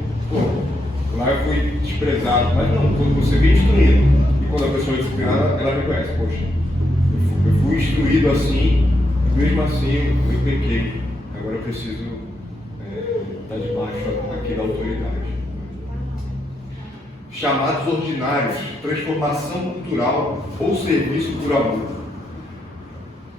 lá eu fui desprezado. Mas não, quando você vem instruindo, e quando a pessoa é disciplinada, ela reconhece, poxa, eu fui instruído assim, e mesmo assim eu pequei. Agora eu preciso estar debaixo aqui da autoridade. Chamados ordinários, transformação cultural ou serviço por amor.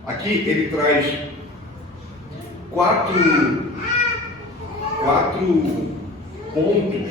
Aqui ele traz quatro pontos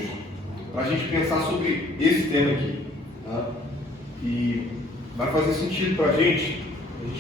para a gente pensar sobre esse tema aqui. Tá? E vai fazer sentido para a gente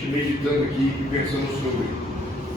meditando aqui e pensando sobre.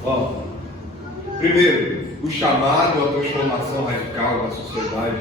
Ó, primeiro, o chamado à transformação radical da sociedade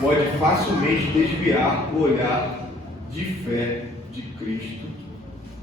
pode facilmente desviar o olhar de fé de Cristo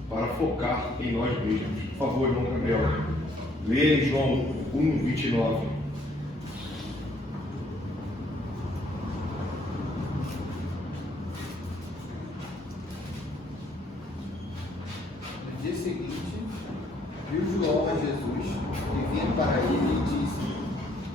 para focar em nós mesmos. Por favor, irmão Gabriel, leia em João 1:29. No dia seguinte, viu João a Jesus e vindo para ele e disse: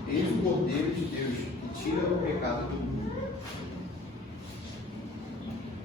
Eis o Cordeiro de Deus que tira o pecado do mundo.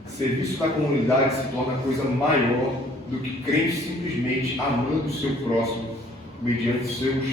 Serviço da comunidade se torna coisa maior do que crente simplesmente amando o seu próximo mediante seus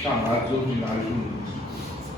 chamados ordinários do mundo.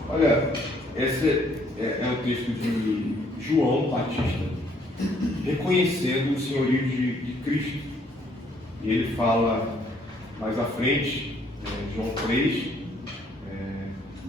Olha, esse é o texto de João Batista reconhecendo o senhorio de Cristo. E ele fala mais à frente, João 3,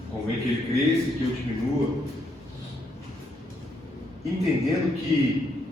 convém que ele cresça e que eu diminua, entendendo que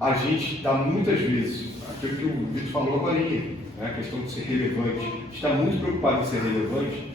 a gente está muitas vezes, aquilo que o Vitor falou agora, né, a questão de ser relevante, está muito preocupado em ser relevante,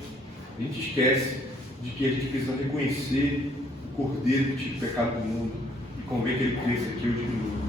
a gente esquece de que a gente precisa reconhecer o Cordeiro que tira o pecado do mundo e convém que ele cresça, que eu diminua.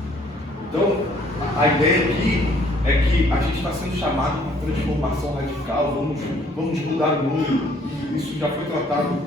Então, a ideia aqui é que a gente está sendo chamado para transformação radical, vamos mudar o mundo, e isso já foi tratado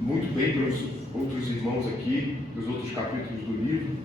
muito bem pelos outros irmãos aqui, dos outros capítulos do livro.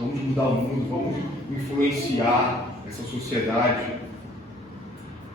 Vamos mudar o mundo, vamos influenciar essa sociedade,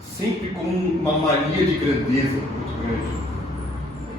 sempre com uma mania de grandeza muito grande.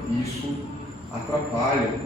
E isso atrapalha,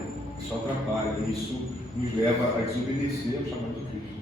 isso nos leva a desobedecer ao chamado de Cristo.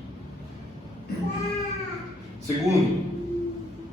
Segundo,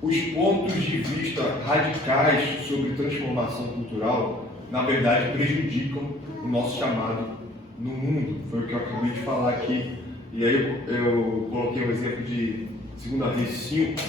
os pontos de vista radicais sobre transformação cultural, na verdade, prejudicam o nosso chamado no mundo. Foi o que eu acabei de falar aqui. E aí eu coloquei o exemplo de 2 Reis 5,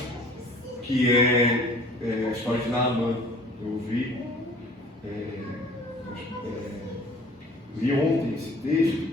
que é a história de Naamã. Eu ouvi, li ontem esse texto,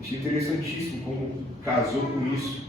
achei interessantíssimo como casou com isso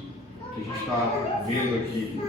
que a gente está vendo aqui.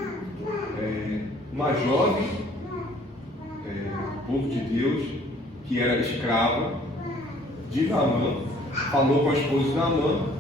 Uma jovem, povo de Deus, que era escrava de Naamã, falou com a esposa de Naamã.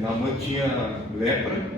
Naamã tinha lepra,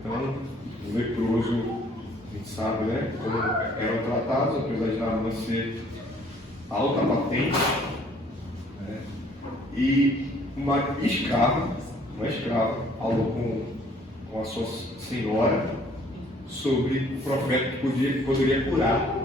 então o leproso, a gente sabe, né, como eram tratados, apesar de Naamã ser alta patente, né, e uma escrava falou com a sua senhora sobre o profeta que poderia curar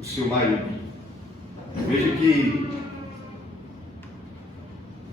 o seu marido.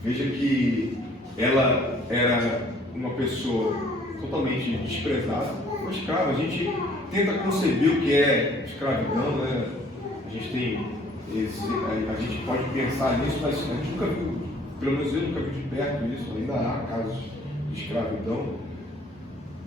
Veja que ela era uma pessoa totalmente desprezada, uma escrava. A gente tenta conceber o que é escravidão, né? A gente pode pensar nisso, mas a gente nunca viu, pelo menos eu nunca vi de perto isso, ainda há casos de escravidão,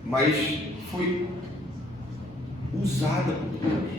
mas foi usada por Deus.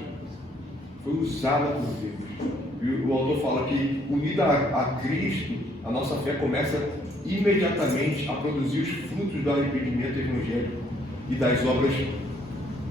E o autor fala que, unida a Cristo, a nossa fé começa imediatamente a produzir os frutos do arrependimento evangélico e das obras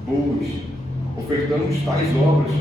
boas. Ofertamos tais obras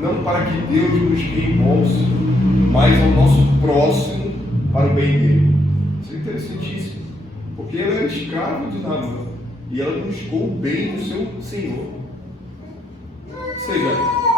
não para que Deus nos reembolse, mas ao nosso próximo para o bem dele. Isso é interessantíssimo, porque ela era escrava de Naamã e ela buscou o bem do seu Senhor. Ou seja,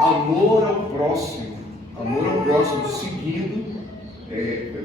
amor ao próximo, seguindo,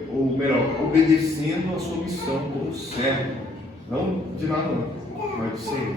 ou melhor, obedecendo a sua missão como servo, não de Naamã, mas do Senhor.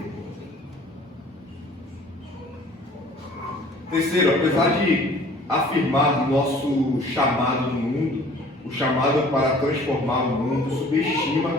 Terceiro, apesar de afirmar o nosso chamado no mundo, o chamado para transformar o mundo, subestima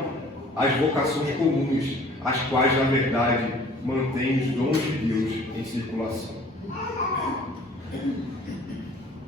as vocações comuns, as quais, na verdade, mantêm os dons de Deus em circulação.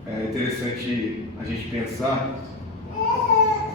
É interessante a gente pensar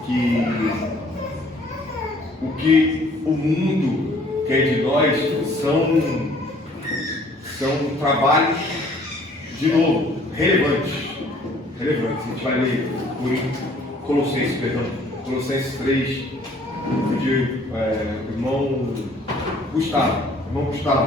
que o que o mundo quer de nós são trabalhos, de novo, relevantes. A gente vai ler por Colossenses 3, de irmão Gustavo,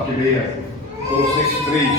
que leia Colossenses 3,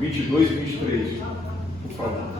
22 e 23, por favor.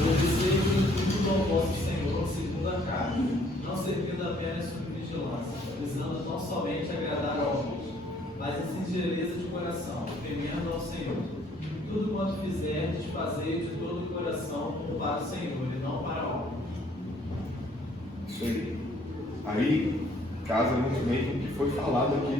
Obedecei tudo ao vosso Senhor segundo a carne, não servindo apenas sob vigilância, visando não somente agradar a homens, mas em singeleza de coração, temendo ao Senhor. Tudo quanto fizerdes, fazei de todo o coração como para o Senhor e não para homem. Isso aí. Aí casa muito bem com o que foi falado aqui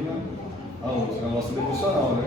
na nossa devocional, né?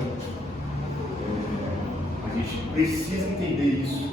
A gente precisa entender isso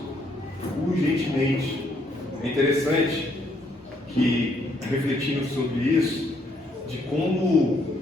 urgentemente. É interessante que, refletindo sobre isso, de como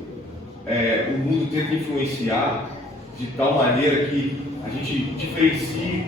o mundo tenta influenciar de tal maneira que a gente diferencie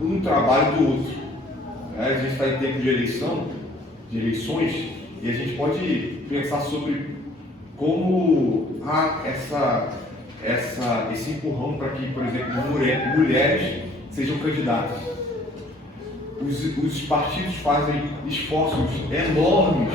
um trabalho do outro. A gente está em tempo de eleições, e a gente pode pensar sobre como há esse empurrão para que, por exemplo, mulheres sejam candidatas. Os partidos fazem esforços enormes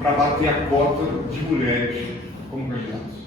para bater a cota de mulheres como candidatas.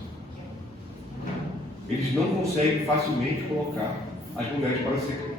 Eles não conseguem facilmente colocar as mulheres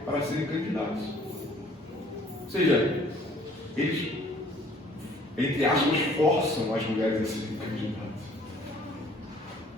para serem candidatas. Ou seja, eles, entre aspas, forçam as mulheres a serem candidatas.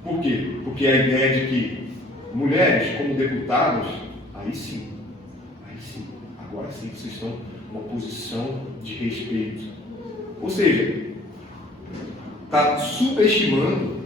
Por quê? Porque a ideia de que mulheres como deputadas, aí sim, agora sim vocês estão numa posição de respeito. Ou seja, está subestimando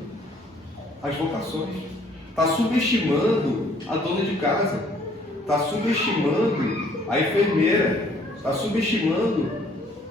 as vocações, está subestimando a dona de casa, está subestimando a enfermeira, está subestimando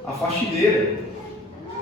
a faxineira.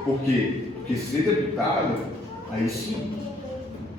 Por quê? Porque ser deputado, aí sim,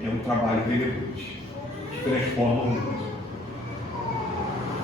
é um trabalho relevante, que transforma o mundo.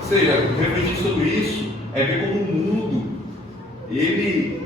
Ou seja, refletir sobre isso é ver como o mundo, ele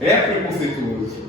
é preconceituoso,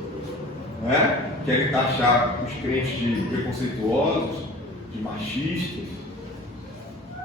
né? Querem taxar os crentes de preconceituosos, de machistas,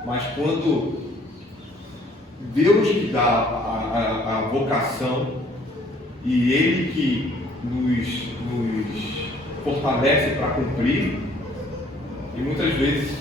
mas quando Deus que dá a vocação e Ele que nos fortalece para cumprir, e muitas vezes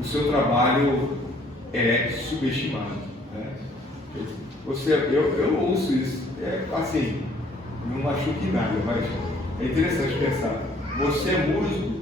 o seu trabalho é subestimado, né? Eu ouço isso, assim, não machuque nada, mas é interessante pensar. Você é músico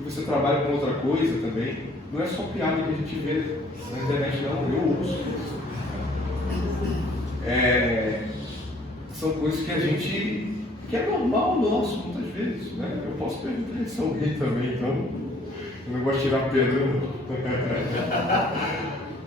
e você trabalha com outra coisa também, não é só piada que a gente vê na internet, não, eu ouço isso. São coisas que é normal nosso, muitas vezes, né? Eu posso perguntar isso a alguém também, então eu não gosto de tirar pedra,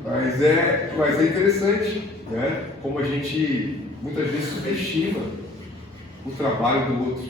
mas é interessante, né? Como a gente muitas vezes subestima o trabalho do outro,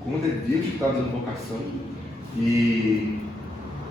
quando é Deus que está dando vocação, e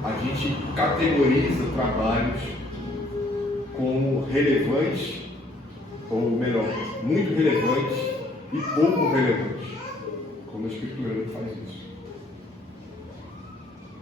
a gente categoriza trabalhos como relevantes, ou melhor, muito relevantes e pouco relevantes, como a Escritura faz isso.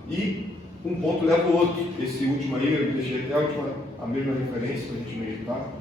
E um ponto leva ao outro. Esse último aí, eu deixei até a mesma referência para a gente meditar.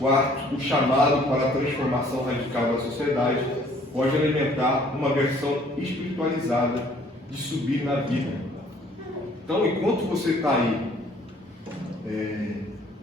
Quarto, o chamado para a transformação radical da sociedade pode alimentar uma versão espiritualizada de subir na vida. Então, enquanto você está aí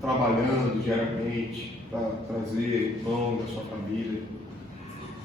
trabalhando diariamente para trazer pão da sua família,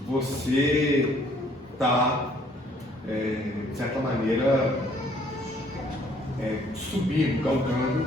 você está, de certa maneira, subindo, galgando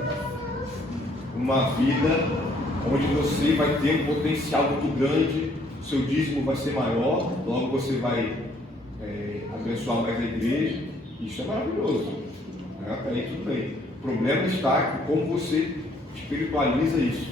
uma vida onde você vai ter um potencial muito grande, seu dízimo vai ser maior, logo você vai abençoar mais a igreja, Isso é maravilhoso. Até aí tudo bem. O problema está em como você espiritualiza isso.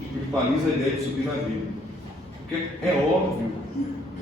Espiritualiza a ideia de subir na vida. Porque é óbvio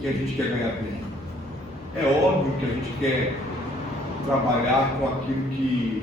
que a gente quer ganhar bem. É óbvio que a gente quer trabalhar com aquilo que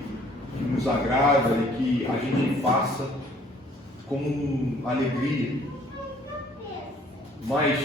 nos agrada e que a gente faça com alegria. Mas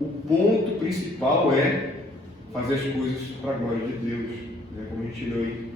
o ponto principal é fazer as coisas para a glória de Deus, né? Como a gente leu aí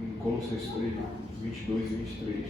em Colossenses 3, 22 e 23.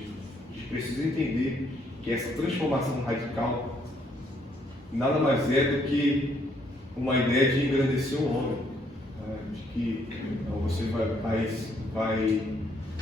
A gente precisa entender que essa transformação radical nada mais é do que uma ideia de engrandecer o homem, né? De que então, você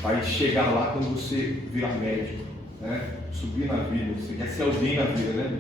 vai chegar lá quando você virar médico, né? Subir na vida, você quer ser alguém na vida, né?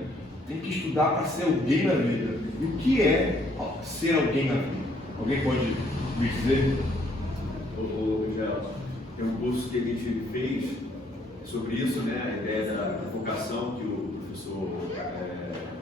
Tem que estudar para ser alguém na vida. E o que é ser alguém na vida? Alguém pode me dizer? Tem um curso que a gente fez sobre isso, né? A ideia da vocação que o professor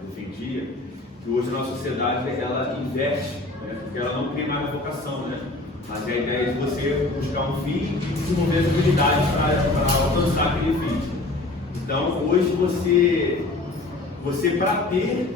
defendia, que hoje a nossa sociedade ela inverte, né? Porque ela não tem mais a vocação, né? Mas a ideia de você buscar um fim e desenvolver as habilidades para alcançar aquele fim. Então, hoje você para ter,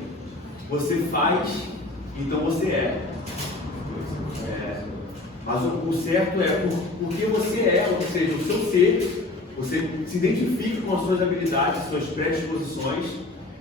você faz, então você é. Mas o certo é porque você é, ou seja, o seu ser, você se identifica com as suas habilidades, suas predisposições,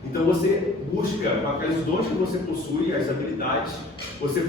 então você busca, com aqueles dons que você possui, as habilidades, você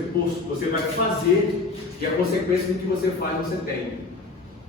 vai fazer, e a consequência do que você faz, você tem.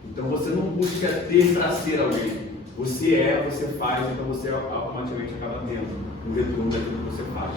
Então você não busca ter para ser alguém. Você é, você faz, então você automaticamente acaba tendo um retorno daquilo que você faz.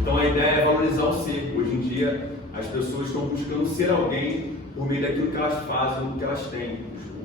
Então a ideia é valorizar o ser. Hoje em dia as pessoas estão buscando ser alguém por meio daquilo que elas fazem, do que elas têm,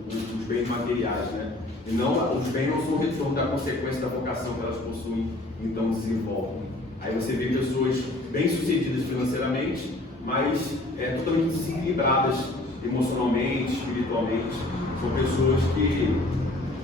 os bens materiais, né? E não, os bens não são o retorno da consequência da vocação que elas possuem, então desenvolvem. Aí você vê pessoas bem-sucedidas financeiramente, mas totalmente desequilibradas emocionalmente, espiritualmente. São pessoas que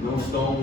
não estão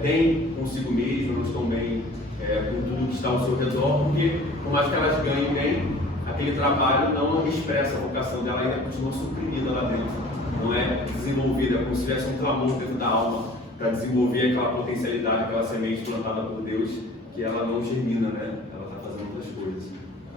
bem consigo mesmas, não estão bem com tudo que está ao seu redor, porque por mais que elas ganhem bem, aquele trabalho não expressa a vocação dela, ainda continua suprimida lá dentro. Não é desenvolvida, como se tivesse um clamor dentro da alma para desenvolver aquela potencialidade, aquela semente plantada por Deus, que ela não germina, né? Ela está fazendo outras coisas.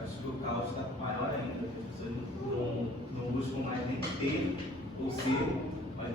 Acho que o caos está maior ainda. As pessoas não buscam mais nem ter ou ser, mas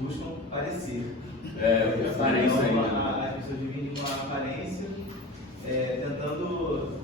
buscam parecer. Aparência ainda. As pessoas dividem uma aparência, tentando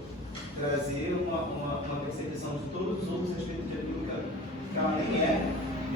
trazer uma percepção de todos os outros aspectos de aquilo que ela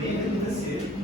nem tenta ser,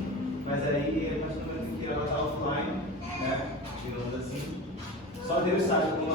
mas aí, a partir do momento que ela está offline, né, digamos assim, só Deus sabe como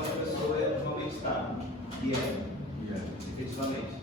essa pessoa realmente está, e efetivamente.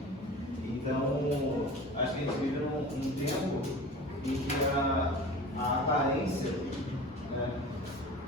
Então, acho que a gente vive num tempo em que a aparência, né,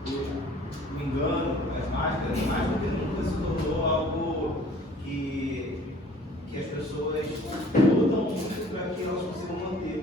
o engano, as máscaras, mais do que nunca se tornou algo que as pessoas lutam muito para que elas consigam manter.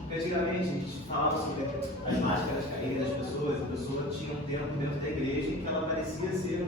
Porque antigamente a gente falava sobre as máscaras caírem das pessoas, a pessoa tinha um tempo dentro da igreja em que ela parecia ser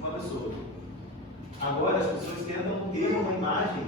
uma pessoa. Agora as pessoas tentam ter uma imagem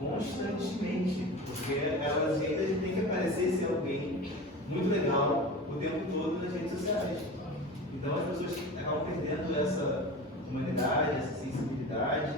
constantemente, porque elas ainda têm que parecer ser alguém muito legal o tempo todo nas redes sociais. Então as pessoas acabam perdendo essa humanidade, essa sensibilidade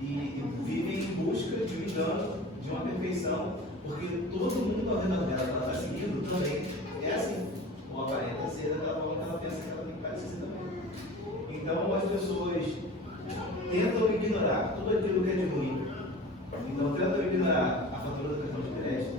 e vivem em busca de um engano, de uma perfeição, porque todo mundo ao redor dela que ela está seguindo também é assim, ou aparenta ser daquela forma que ela pensa que ela tem que parecer também. Então as pessoas tentam ignorar tudo aquilo que é de ruim. Então tentam ignorar a fatura do cartão de crédito,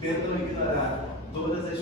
tentam ignorar todas as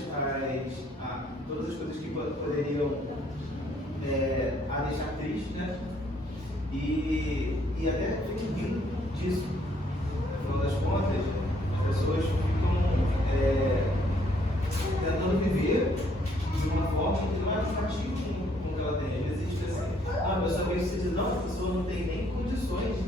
coisas que poderiam a deixar triste, né? E até ficam rindo disso. No final das contas, as pessoas ficam tentando viver de uma forma que não é compatível com o que ela tem. Às vezes diz assim, a pessoa bem-sucedida, não, a pessoa não tem nem condições de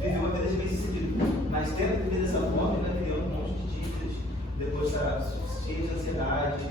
viver uma vida de bem-sucedida. Mas tenta viver dessa forma, né? Criando um monte de dívidas, depois está cheio de ansiedade,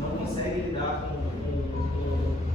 não consegue lidar com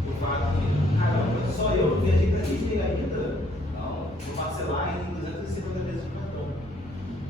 o fato de, caramba, só eu viajei para Disney ainda? Não, vou parcelar em 250 vezes de cartão.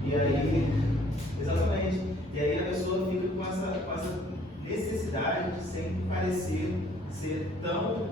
E aí, exatamente. E aí a pessoa fica com essa necessidade de sempre parecer ser tão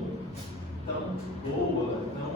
boa, tão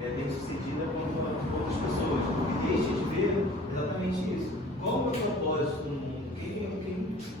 bem sucedida quanto outras pessoas. Porque deixa de ver exatamente isso. Qual é o meu propósito no mundo?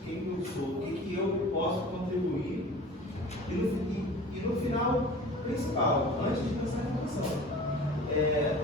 Quem eu sou? O que eu posso contribuir? E no final principal, antes de pensar em função,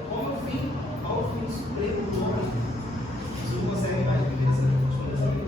qual é o fim supremo do homem? Você não consegue mais viver essa responsabilidade,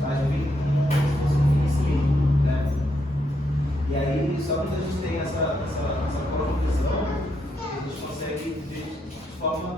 mas viver como se fosse um fim em si, né? E aí, só quando a gente tem essa cosmovisão, a gente consegue viver de forma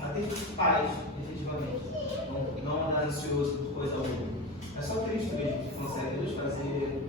a ter paz, efetivamente. Não andar ansioso por coisa alguma. É só Cristo mesmo que consegue nos fazer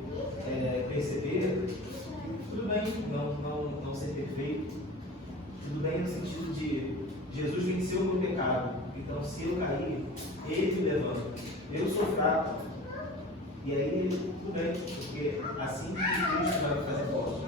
perceber, tudo bem não ser perfeito, tudo bem no sentido de Jesus venceu o meu pecado, então se eu cair, Ele me levanta. Eu sou fraco, e aí tudo bem, porque assim que Cristo vai me fazer forte.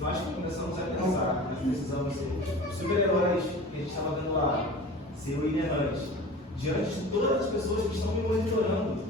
Nós começamos a pensar, nós precisamos ser super-heróis que a gente estava vendo lá, ser o inerrante, diante de todas as pessoas que estão me monitorando.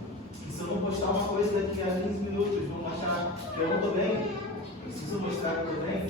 E se eu não postar uma coisa daqui a 15 minutos, vão achar que eu não estou bem, preciso mostrar que eu estou bem.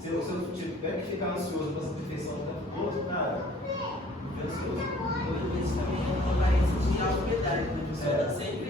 Se eu tiver que ficar ansioso com essa perfeição o tempo todo, cara, fico ansioso. Muitas vezes também é uma aparência de autopiedade, né? A pessoa está sempre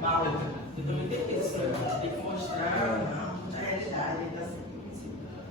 mal. Eu também tenho isso, né? Você tem que mostrar a realidade, está sempre principal.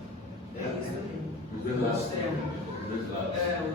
É isso mesmo. O extremo. O extremo.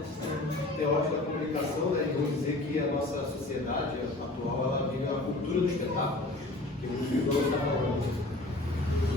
Teórico da comunicação, né? Eu vou dizer que a nossa sociedade atual, ela vive a cultura do espetáculo, que o Fibro está falando.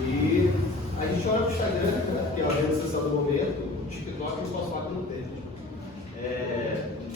E a gente olha para o Instagram, né, que é a rede social do momento, o TikTok eu posso falar que não tem.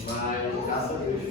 Mas, graças a Deus.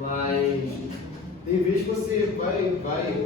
Mas tem vezes que você vai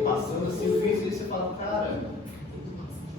passando assim o Face e você fala, cara,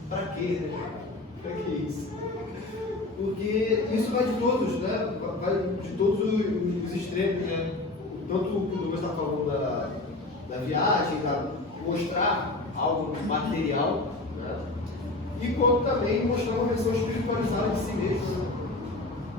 pra quê? Pra que isso? Porque isso vai de todos, né? Vai de todos os extremos, né? Tanto o que o Douglas está falando da viagem, para mostrar algo material, né? E quanto também mostrar uma versão espiritualizada de si mesmo, né?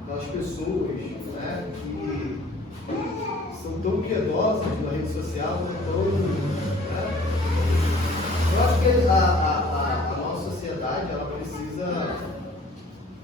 Das pessoas, né? Que são tão piedosas na rede social, né? Eu acho que a nossa sociedade, ela precisa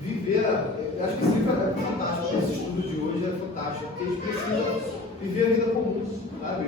viver, eu acho que isso é fantástico, esse estudo de hoje é fantástico, porque a gente precisa viver a vida comum, sabe?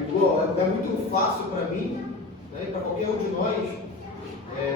É muito fácil para mim, né, e para qualquer um de nós,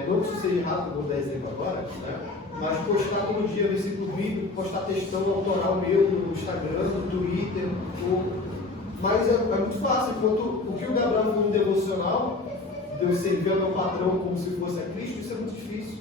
não que isso seja errado, vou dar exemplo agora, né, mas postar todo dia versículo bíblico, postar textão autoral meu no Instagram, no Twitter, mas é muito fácil, enquanto o que o Gabriel falou no devocional, de eu servir ao meu patrão como se fosse a Cristo, isso é muito difícil.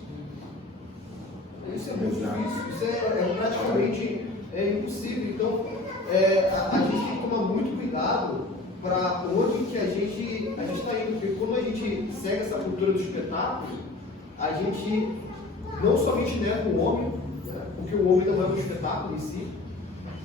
Isso é muito difícil, isso é praticamente impossível. Então, a gente tem que tomar muito cuidado para onde que a gente está indo, porque quando a gente segue essa cultura do espetáculo, a gente não somente nega o homem, né, porque o homem não é um espetáculo em si,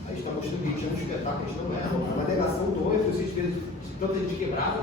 a gente está mostrando que a gente é um espetáculo, a gente não é uma negação do homem, por isso a gente vê tanta gente quebrada,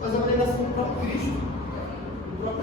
mas é uma negação do próprio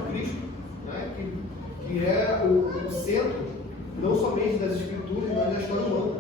Cristo, né, que é o centro, não somente das escrituras, mas da história humana.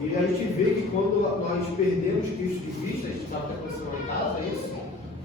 E a gente vê que quando nós perdemos Cristo de vista, a gente sabe que aconteceu lá em casa, é isso,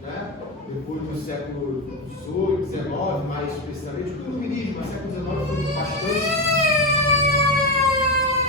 né? Depois do século XVIII, XIX, mais especificamente, o iluminismo, mas século XIX foi bastante.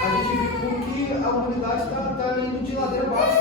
A gente vê como que a humanidade está indo de ladeira abaixo.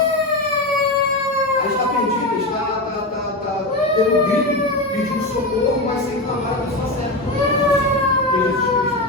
A gente está perdida, está tendo grito, pedindo socorro, mas sem clamar a pessoa certa, que é Jesus Cristo.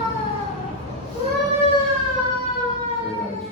Verdade.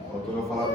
O autor vai falar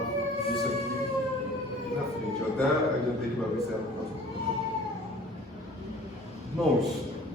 disso aqui na frente. Eu até adiantei que vai ver se era por causa. Irmãos,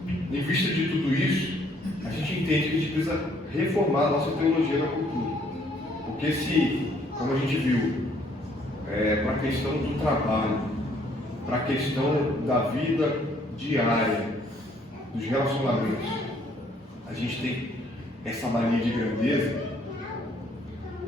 em vista de tudo isso, a gente entende que a gente precisa reformar a nossa teologia da cultura. Porque se, como a gente viu, para a questão do trabalho, para a questão da vida diária, dos relacionamentos, a gente tem essa mania de grandeza,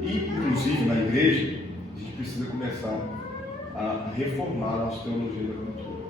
e inclusive na igreja, a gente precisa começar a reformar a nossa teologia da cultura.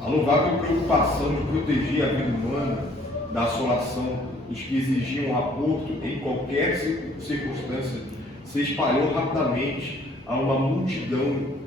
A louvável preocupação de proteger a vida humana da assolação os que exigiam aborto em qualquer circunstância, se espalhou rapidamente a uma multidão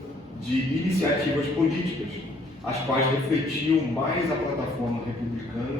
de iniciativas políticas, as quais refletiam mais a plataforma republicana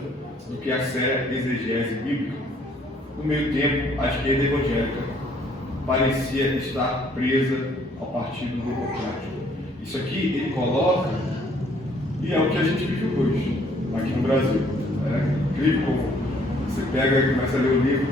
do que a séria exegese bíblica. No meio tempo, a esquerda evangélica parecia estar presa ao Partido Democrático. Isso aqui ele coloca, e é o que a gente vive hoje, aqui no Brasil. É incrível como você pega e começa a ler o livro,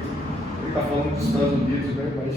ele está falando dos Estados Unidos, né? Mas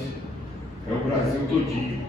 é o Brasil todinho.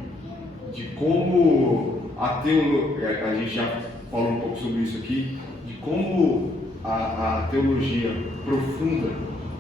De como a gente já falou um pouco sobre isso aqui, de como a teologia profunda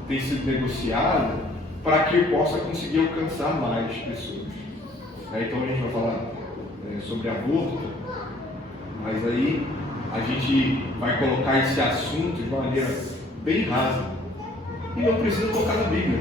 tem sido negociada para que eu possa conseguir alcançar mais pessoas. Então a gente vai falar sobre aborto, mas aí a gente vai colocar esse assunto de maneira bem rasa. E não precisa tocar na Bíblia.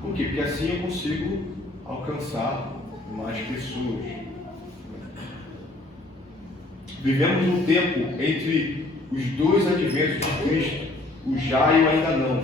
Por quê? Porque assim eu consigo alcançar mais pessoas. Vivemos um tempo entre os dois adventos de Cristo, o já e o ainda não,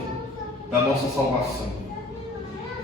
da nossa salvação.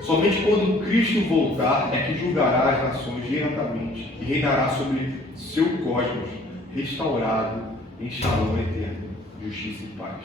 Somente quando Cristo voltar é que julgará as nações diretamente e reinará sobre seu cosmos, restaurado em shalom eterno, justiça e paz.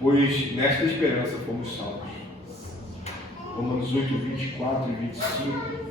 Pois nesta esperança fomos salvos. Romanos 8, 24 e 25.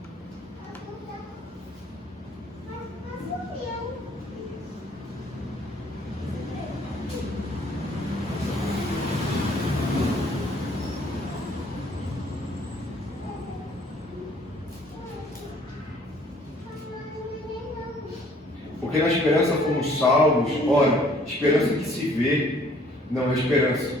Porque na esperança fomos salvos. Ora, esperança que se vê não é esperança,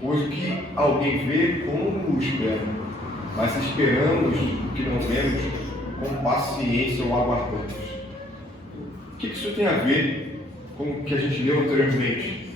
pois o que alguém vê, como o espera? Mas esperamos o que não vemos, com paciência o aguardamos. O que isso tem a ver com o que a gente leu anteriormente?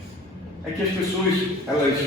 É que as pessoas, elas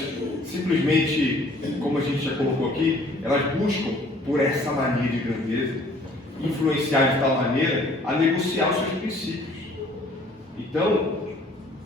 simplesmente, como a gente já colocou aqui, elas buscam por essa mania de grandeza influenciar de tal maneira a negociar os seus princípios. Então,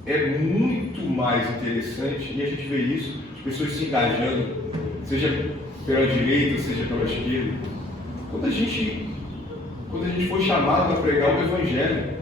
é muito mais interessante, e a gente vê isso, as pessoas se engajando, seja pela direita, seja pela esquerda. Quando a gente foi chamado a pregar o Evangelho,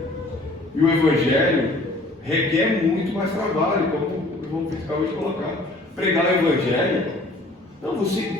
e o Evangelho requer muito mais trabalho, como o irmão acabou de colocar. Pregar o Evangelho, não, você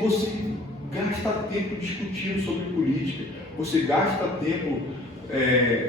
gasta tempo discutindo sobre política, você gasta tempo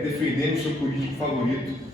defendendo o seu político favorito,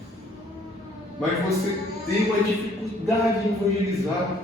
mas você tem uma dificuldade em evangelizar.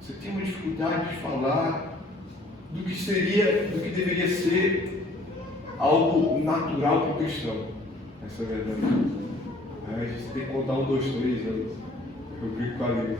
Você tem uma dificuldade de falar do que deveria ser algo natural para o cristão. Essa é a verdade. A gente tem que contar 1, 2, 3. Eu brinco com a Lívia.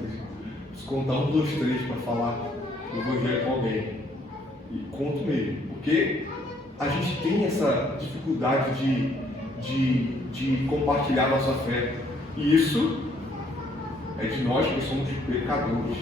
Preciso contar 1, 2, 3 para falar do Evangelho com alguém. E conto mesmo. Porque a gente tem essa dificuldade de compartilhar nossa fé. E isso é de nós que somos pecadores.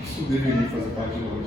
Isso não deveria fazer parte de nós.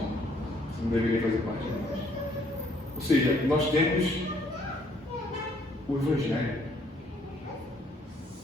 Isso não deveria fazer parte de nós. Ou seja, nós temos o Evangelho.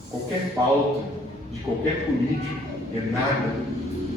Qualquer pauta de qualquer político é nada.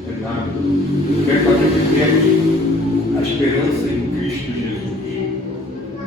Verdadeiramente temos a esperança em Cristo Jesus.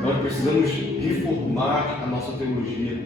Nós precisamos reformar a nossa teologia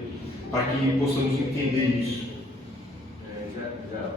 para que possamos entender isso. Já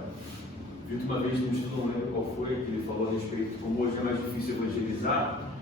vi uma vez no estudo, não lembro qual foi, que ele falou a respeito de como hoje é mais difícil evangelizar,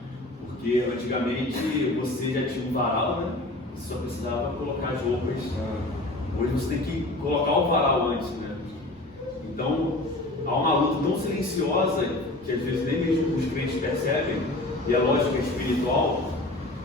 porque antigamente você já tinha um varal, né? Você só precisava colocar as roupas. Hoje você tem que colocar o varal antes, né? Então, há uma luta tão silenciosa, que às vezes nem mesmo os crentes percebem, e a lógica espiritual,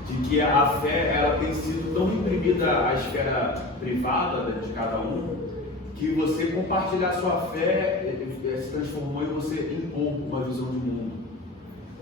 de que a fé ela tem sido tão imprimida à esfera privada de cada um, que você compartilhar sua fé se transformou em você impor uma visão de mundo.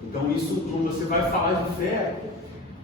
Então isso, quando você vai falar de fé,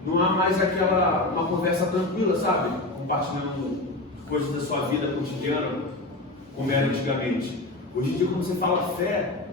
não há mais uma conversa tranquila, sabe? Compartilhando coisas da sua vida cotidiana, como era antigamente. Hoje em dia, quando você fala fé,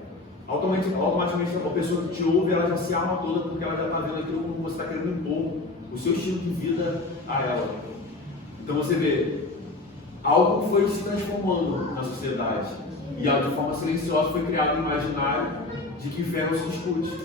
automaticamente a pessoa que te ouve, ela já se arma toda, porque ela já está vendo aquilo como você está querendo impor o seu estilo de vida a ela. Então você vê, algo foi se transformando na sociedade. E de forma silenciosa foi criado o imaginário de que fé não se discute.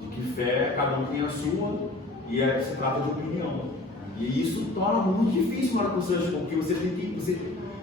De que fé, cada um tem a sua, e se trata de opinião. E isso torna muito difícil na hora que você, porque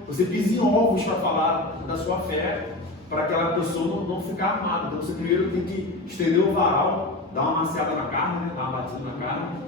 você pisa em ovos para falar da sua fé, para aquela pessoa não ficar armada. Então você primeiro tem que estender o varal, dar uma maciada na carne, né? Dar uma batida na carne,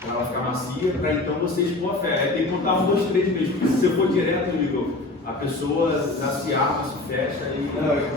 para ela ficar macia, para então você expor a fé. Aí tem que contar 1, 2, 3 mesmo, porque se você for direto, amigo, a pessoa já se arma, se fecha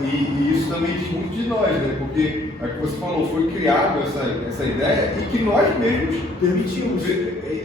e isso também diz muito de nós, né? Porque é o que você falou, foi criado essa ideia e que nós mesmos permitimos.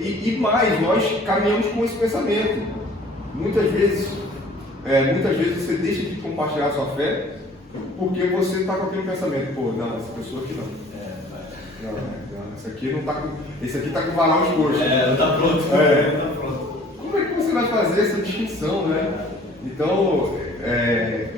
E mais, nós caminhamos com esse pensamento. Muitas vezes você deixa de compartilhar a sua fé porque você está com aquele pensamento, pô, não, essa pessoa aqui não. Esse aqui não tá com. Esse aqui está com o varal exposto. não está pronto. Tá pronto. Como é que você vai fazer essa distinção, né? Então,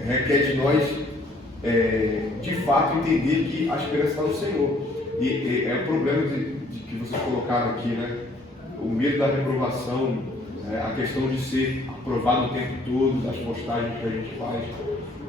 requer de nós, de fato, entender que a esperança está no Senhor. E é o problema de que vocês colocaram aqui, né? O medo da reprovação, a questão de ser aprovado o tempo todo, das postagens que a gente faz,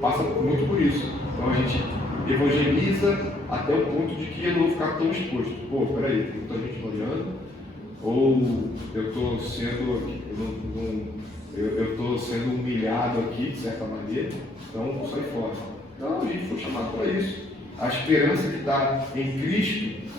passa muito por isso. Então a gente evangeliza até o ponto de que eu não vou ficar tão exposto. Pô, peraí, tem muita gente olhando, ou eu estou sendo humilhado aqui, de certa maneira, então sai fora. Então a gente foi chamado para isso. A esperança que está em Cristo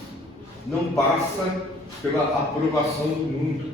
não passa pela aprovação do mundo.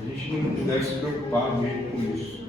A gente não deve se preocupar mesmo com isso.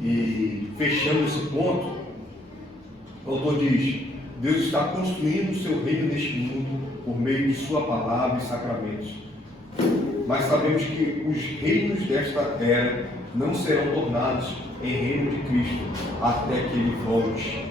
E fechando esse ponto, o autor diz: Deus está construindo o seu reino neste mundo por meio de sua palavra e sacramentos. Mas sabemos que os reinos desta era não serão tornados em reino de Cristo até que ele volte.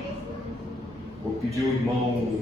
Vou pedir ao irmão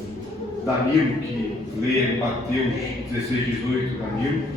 Danilo que leia Mateus 16, 18, Danilo,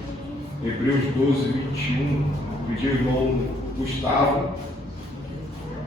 Hebreus 12, 21, pedir ao irmão Gustavo,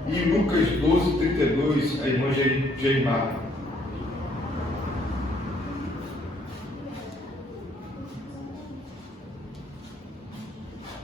e Lucas 12, 32, a irmã Geimar.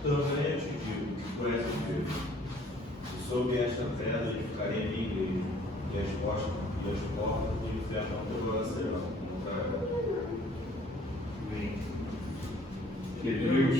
Também te digo, conhece Deus, sobre esta pedra edificarei minha igreja, e as portas do inferno não prevalecerão contra ela. Amém. Que Deus.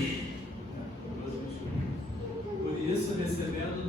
Por isso, recebendo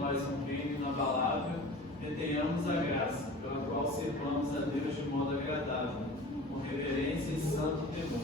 nós um reino inabalável, retenhamos a graça, pela qual servamos a Deus de modo agradável, com reverência e santo temor.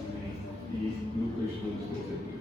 Amém. E Lucas 12, 32.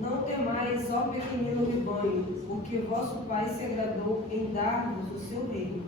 Não temais, ó pequenino rebanho, porque vosso Pai se agradou em dar-vos o seu reino.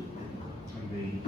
Amém.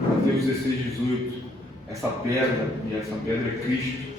Mateus 16, 18. Essa pedra, e essa pedra é Cristo,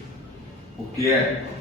porque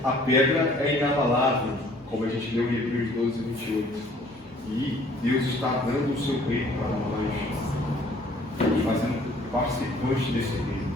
a pedra é inabalável, como a gente leu em Hebreus 12, 28. E Deus está dando o seu reino para nós, nos fazendo participantes desse reino.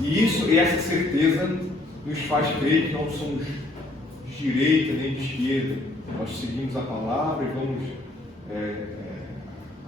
E essa certeza nos faz crer que não somos de direita nem de esquerda. Nós seguimos a palavra e vamos.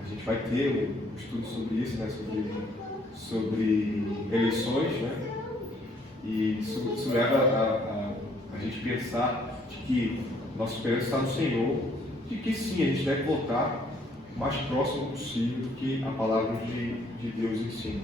A gente vai ter um estudo sobre isso, né? Sobre eleições, né? E isso leva a gente pensar de que nossa esperança está no Senhor, de que sim, a gente deve voltar o mais próximo possível do que a palavra de Deus ensina.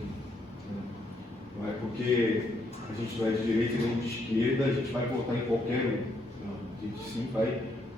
Não é porque a gente não é de direita e nem de esquerda, a gente vai votar em qualquer um. Não, a gente sim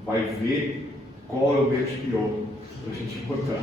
vai ver qual é o menos pior para a gente votar.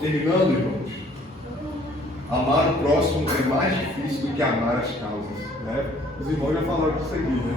Terminando, irmãos, amar o próximo é mais difícil do que amar as causas, né? Os irmãos já falaram disso aqui, né?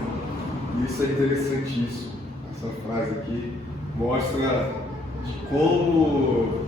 E isso é interessantíssimo. Essa frase aqui mostra de como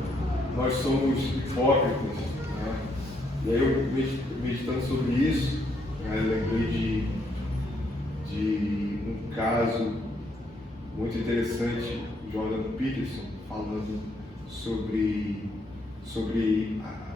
nós somos hipócritas, né? E aí eu, meditando sobre isso, né, lembrei de um caso muito interessante, Jordan Peterson, falando sobre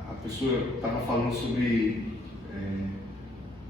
a pessoa estava falando sobre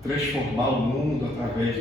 transformar o mundo através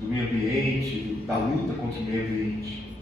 do meio ambiente, da luta contra o meio ambiente.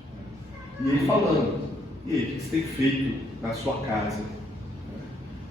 E ele falando, e aí, o que você tem feito na sua casa.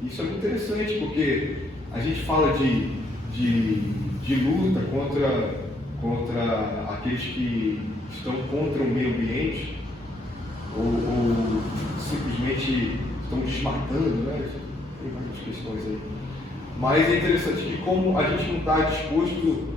Isso é muito interessante, porque a gente fala de luta contra aqueles que estão contra o meio ambiente, ou simplesmente estão desmatando, né? Tem várias questões aí. Mas é interessante que como a gente não está disposto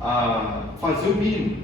a fazer o mínimo,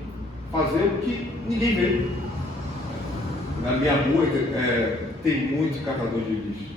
fazer o que ninguém vê. Na minha rua tem muito catador de lixo,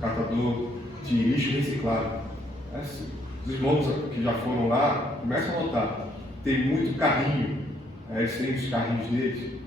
catador de lixo reciclado. Os irmãos que já foram lá começam a notar, tem muito carrinho, eles têm os carrinhos deles,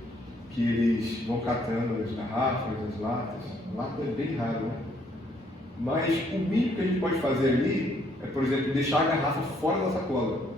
que eles vão catando as garrafas, as latas. A lata é bem raro, né? Mas o mínimo que a gente pode fazer ali é, por exemplo, deixar a garrafa fora da sacola.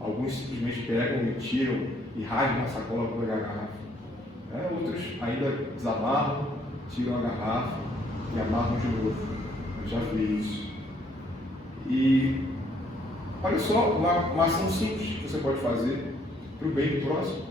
Alguns simplesmente pegam e tiram e rasgam a sacola para pegar a garrafa. Outros ainda desamarram, tiram a garrafa e amarram de novo. Eu já vi isso. E olha só, uma ação simples que você pode fazer para o bem do próximo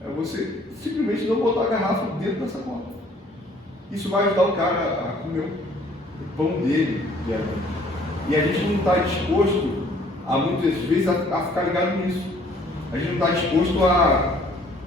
é você simplesmente não botar a garrafa dentro da sacola. Isso vai ajudar o cara a comer o pão dele diariamente. E a gente não está disposto muitas vezes a ficar ligado nisso. A gente não está disposto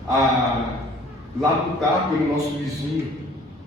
a labutar pelo nosso vizinho,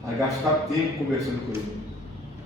a gastar tempo conversando com ele.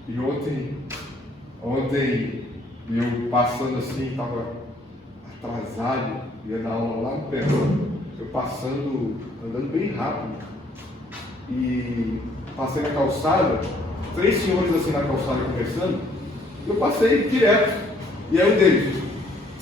E ontem eu passando assim, estava atrasado, ia dar aula lá no Pernambuco, eu andando bem rápido, e passei na calçada, 3 senhores assim na calçada conversando, eu passei direto, e aí um deles,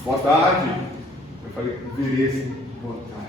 boa tarde, eu falei, virei assim, boa tarde.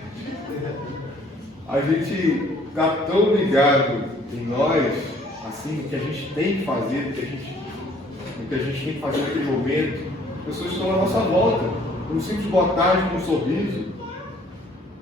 A gente está tão ligado em nós, assim, o que a gente tem que fazer, o que a gente tem que fazer naquele momento, as pessoas estão à nossa volta, um simples boa tarde, um sorriso,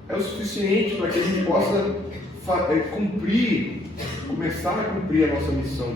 é o suficiente para que a gente possa começar a cumprir a nossa missão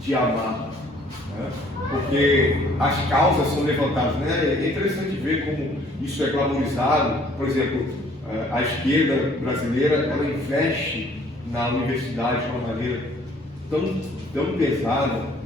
de amar, né? Porque as causas são levantadas, né? É interessante ver como isso é glamorizado. Por exemplo, a esquerda brasileira, ela investe na universidade de uma maneira tão pesada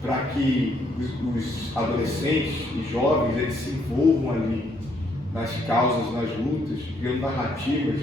para que os adolescentes e jovens eles se envolvam ali nas causas, nas lutas, criando narrativas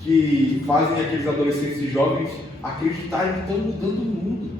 que fazem aqueles adolescentes e jovens acreditarem que estão mudando o mundo,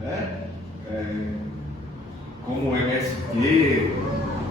né? Como o MST,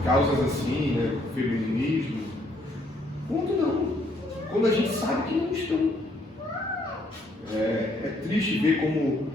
causas assim, né? Feminismo. Quando não, quando a gente sabe que não estão. É triste ver como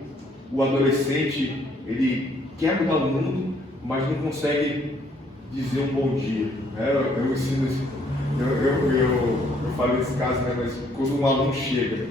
o adolescente ele quer mudar o mundo, mas não consegue dizer um bom dia. Eu ensino isso. Eu falo nesse caso, né? Mas quando um aluno chega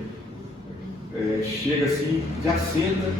assim, já senta,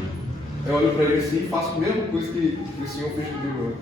eu olho para ele assim e faço a mesma coisa que o senhor fez comigo.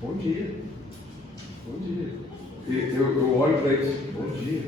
Bom dia. Bom dia. Eu olho para ele assim, bom dia.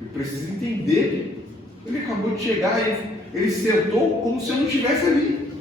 Eu preciso entender que ele acabou de chegar e ele sentou como se eu não estivesse ali.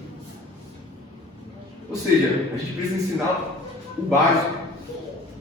Ou seja, a gente precisa ensinar o básico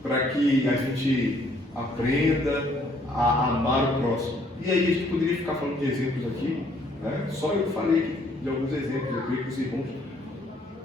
para que a gente aprenda a amar o próximo. E aí a gente poderia ficar falando de exemplos aqui, né? Só eu falei de alguns exemplos, eu creio que os irmãos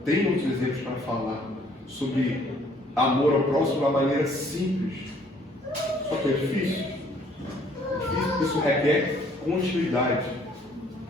têm muitos exemplos para falar sobre amor ao próximo de uma maneira simples. Só que é difícil. Isso requer continuidade.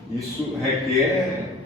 Isso requer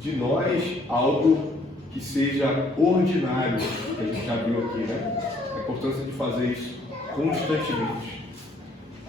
de nós algo que seja ordinário, que a gente já viu aqui, né? A importância de fazer isso constantemente.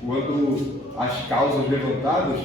Quando as causas levantadas,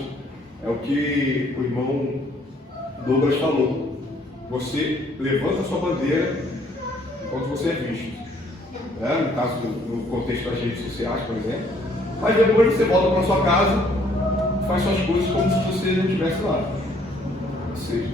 é o que o irmão Douglas falou. Você levanta a sua bandeira enquanto você é visto. No caso no contexto das redes sociais, por exemplo. Mas depois você volta para sua casa e faz suas coisas como se você não estivesse lá. Ou seja,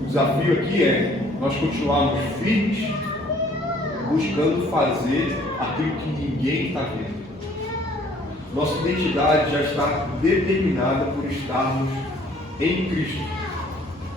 o desafio aqui é nós continuarmos firmes, buscando fazer aquilo que ninguém está vendo. Nossa identidade já está determinada por estarmos em Cristo,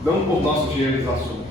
não por nossas realizações.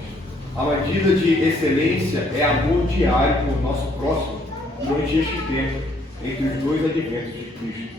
A medida de excelência é amor diário por nosso próximo durante este tempo, entre os dois adventos de Cristo.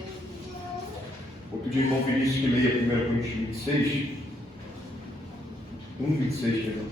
Vou pedir ao irmão Vinícius que leia 1 Coríntios 26. 1:26, perdão.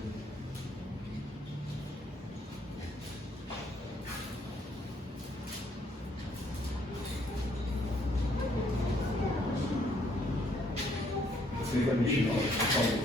A 29, por favor.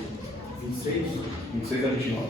26. 26 a 29.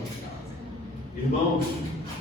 Irmãos,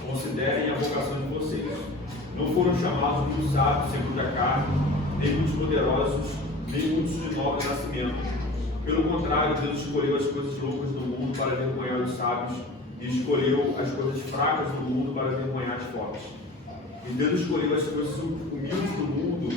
considerem a vocação de vocês. Não foram chamados muitos sábios segundo a carne, nem muitos poderosos, nem muitos de nobre nascimento. Pelo contrário, Deus escolheu as coisas loucas do mundo para vergonhar os sábios, e escolheu as coisas fracas do mundo para vergonhar as fortes. E Deus escolheu as coisas humildes do mundo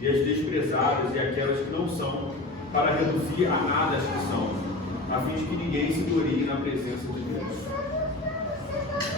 e as desprezadas e aquelas que não são, para reduzir a nada as que são, a fim de que ninguém se glorie na presença de Deus.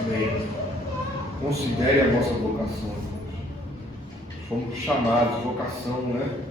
Amém. Considere a nossa vocação. Fomos chamados, vocação, né?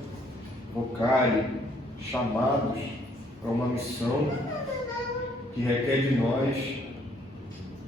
Vocare, chamados para uma missão que requer de nós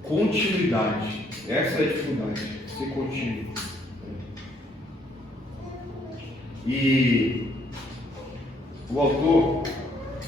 continuidade. Essa é a dificuldade, ser contínuo. E o autor,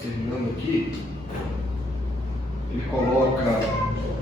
terminando aqui, ele coloca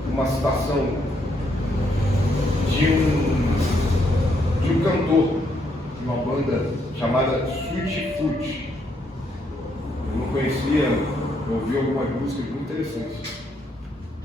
uma citação de um cantor de uma banda chamada Sweet Fruit. Eu não conhecia, eu ouvi algumas músicas muito interessantes.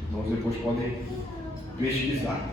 Então depois podem pesquisar.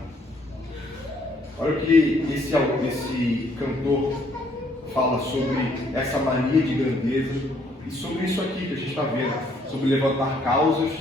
Olha o que esse cantor fala sobre essa mania de grandeza e sobre isso aqui que a gente está vendo, sobre levantar causas.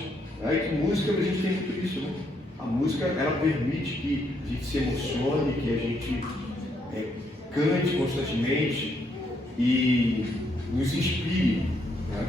E que música a gente tem muito isso, né? A música, ela permite que a gente se emocione, que a gente cante constantemente e nos inspire, né?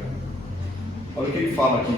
Olha o que ele fala aqui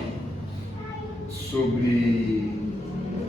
sobre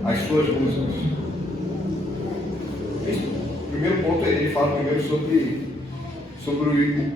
as suas músicas. O primeiro ponto, ele fala primeiro sobre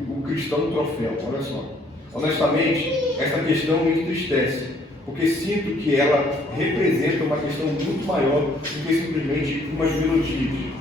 o cristão troféu. Olha só. Honestamente, essa questão me entristece, porque sinto que ela representa uma questão muito maior do que simplesmente umas melodias.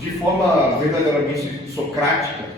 De forma verdadeiramente socrática,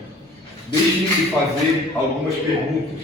deixe-me de fazer algumas perguntas.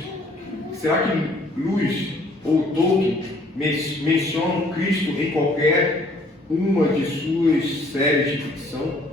Será que Lewis ou Tolkien mencionam Cristo em qualquer uma de suas séries de ficção?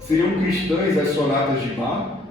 Seriam cristãs as sonatas de Bach?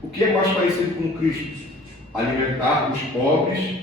O que é mais parecido com Cristo? Alimentar os pobres,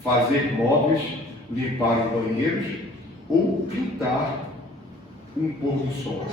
fazer móveis, limpar banheiros ou pintar um pôr do sol?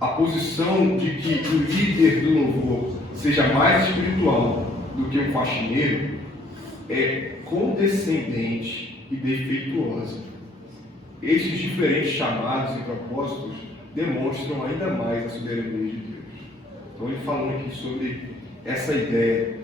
A posição de que o líder do louvor seja mais espiritual do que um faxineiro é condescendente e defeituosa. Estes diferentes chamados e propósitos demonstram ainda mais a soberania de Deus. Então ele falou aqui sobre essa ideia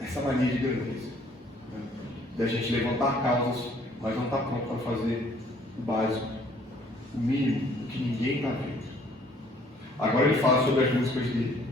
essa mania de grandeza, né? Da gente levantar causas, mas não está pronto para fazer o básico, o mínimo, o que ninguém está vendo. Agora ele fala sobre as músicas dele.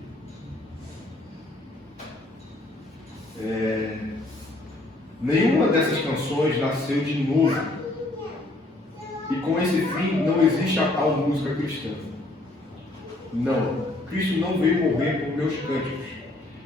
Nenhuma dessas canções nasceu de novo, e com esse fim não existe a tal música cristã. Não, Cristo não veio morrer por meus cânticos,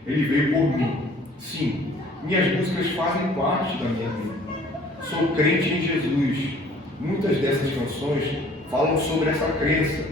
Ele veio por mim. Sim, minhas músicas fazem parte da minha vida. Sou crente em Jesus. Muitas dessas canções falam sobre essa crença.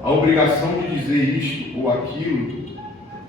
A obrigação de dizer isto ou aquilo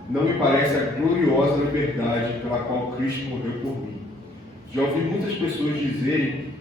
não me parece a gloriosa liberdade pela qual Cristo morreu por mim. Já ouvi muitas pessoas dizerem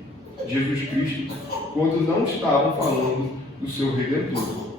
Jesus Cristo quando não estavam falando do seu Redentor.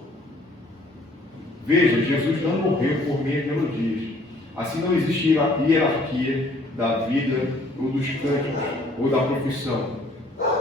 Veja, Jesus não morreu por minhas melodias. Assim não existe hierarquia da vida ou dos cânticos ou da profissão.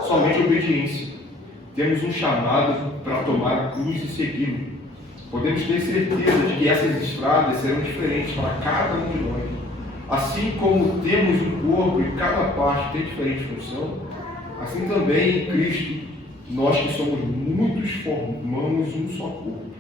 Somente obediência. Temos um chamado para tomar a cruz e segui-lo. Podemos ter certeza de que essas estradas serão diferentes para cada um de nós. Assim como temos um corpo e cada parte tem diferente função, assim também em Cristo, nós que somos muitos formamos um só corpo.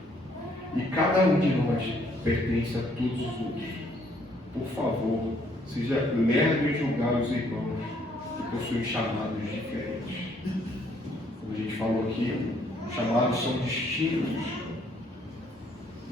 E cada um de nós pertence a todos os outros. Por favor, seja lerdo em julgar os irmãos que possuem chamados diferentes. Como a gente falou aqui, os chamados são distintos.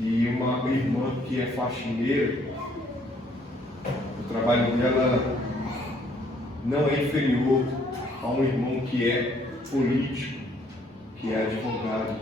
e uma irmã que é faxineira, o trabalho dela não é inferior a um irmão que é político, que é advogado.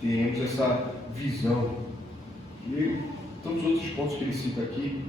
Temos essa visão. E todos os outros pontos que ele cita aqui,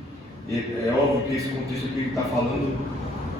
é óbvio que esse contexto que ele está falando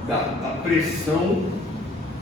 da pressão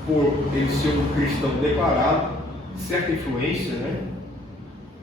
por ele ser um cristão declarado, certa influência, né?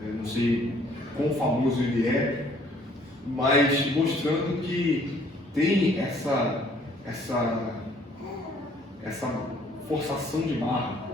Eu não sei quão famoso ele é, mas mostrando que tem essa forçação de barra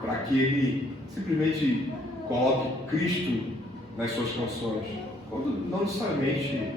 para que ele simplesmente coloque Cristo nas suas canções, quando não necessariamente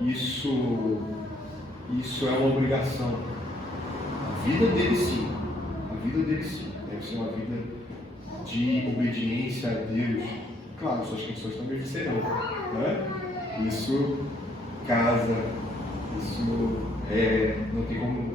isso é uma obrigação. A vida dele sim, deve ser uma vida de obediência a Deus. Claro, suas canções também serão, né? Isso casa, isso não tem como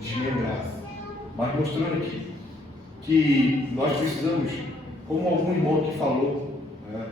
desmembrar, mas mostrando aqui que nós precisamos, como algum irmão aqui falou, né?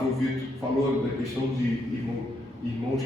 Foi o Vitor que falou da questão de irmãos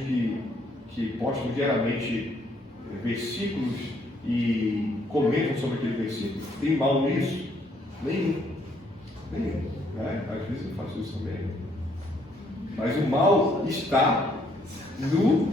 que postam diariamente versículos e comentam sobre aquele versículo. Tem mal nisso? Nenhum. Né? Às vezes eu faço isso também. Mas o mal está no...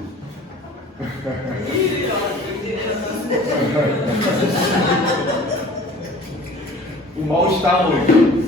O mal está onde?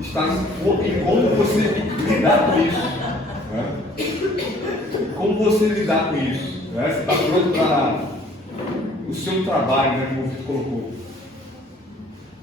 Está em como você lidar com isso. Né? Como você lidar com isso. Né? Você está pronto para o seu trabalho, né, como o Vitor colocou.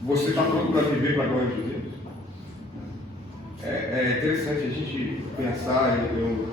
Você está pronto para viver para a glória de Deus. É interessante a gente pensar, eu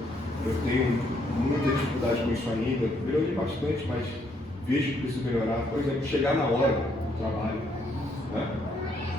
tenho muita dificuldade com isso ainda, melhorei bastante, mas vejo que preciso melhorar. Por exemplo, chegar na hora do trabalho. Né?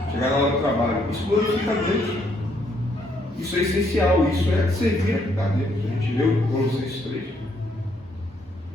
Chegar na hora do trabalho. Isso glorifica a Deus. Isso é essencial, isso é servir a Deus. A gente leu Colossenses 3.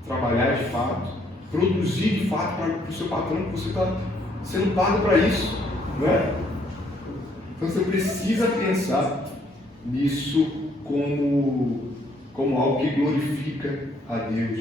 Trabalhar de fato, produzir de fato para o seu patrão, que você está sendo pago para isso. Né? Então você precisa pensar nisso como algo que glorifica a Deus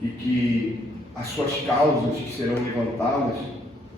e que as suas causas que serão levantadas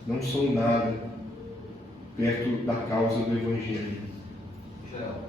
não são nada perto da causa do Evangelho. Geraldo,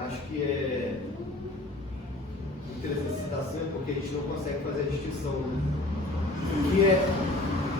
acho que é interessante essa citação porque a gente não consegue fazer a distinção, né? O que é,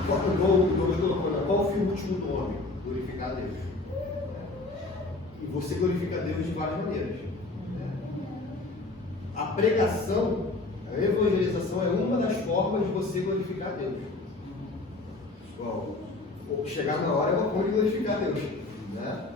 qual o fim último do homem? Glorificar a Deus. E você glorifica a Deus de várias maneiras. A pregação, a evangelização é uma das formas de você glorificar a Deus. Bom, chegar na hora é uma forma de glorificar a Deus. Né?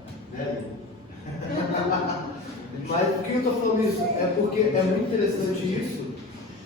Mas por que eu estou falando isso? É porque é muito interessante isso,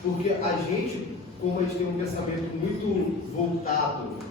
porque a gente, como a gente tem um pensamento muito voltado,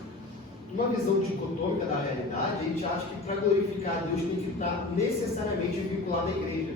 uma visão dicotômica da realidade, a gente acha que para glorificar a Deus tem que estar necessariamente vinculado à igreja.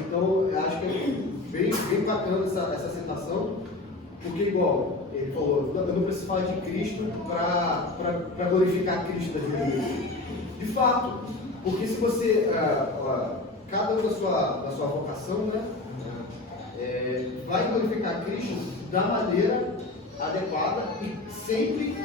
Então, eu acho que é bem bacana essa citação, porque, igual ele falou, eu não preciso falar de Cristo para glorificar Cristo das minhas vidas. De fato, porque se você, cada um da sua vocação, né, vai glorificar Cristo da maneira adequada e sempre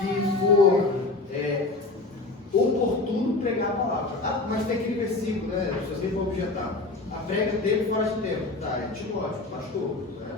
que for oportuno pregar a palavra. Mas tem aquele versículo, né? As pessoas sempre vão objetar. A prega tempo fora de tempo. Tá, é Timóteo, pastor. Né?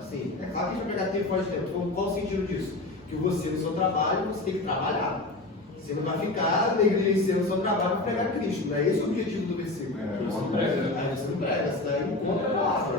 Assim, é claro que a gente vai pregar tempo fora de tempo. Então, qual o sentido disso? Que você, no seu trabalho, você tem que trabalhar. Você não vai ficar negligenciando o seu trabalho para pregar Cristo. Não é esse o objetivo do versículo. Você não prega, você daí não conta a palavra.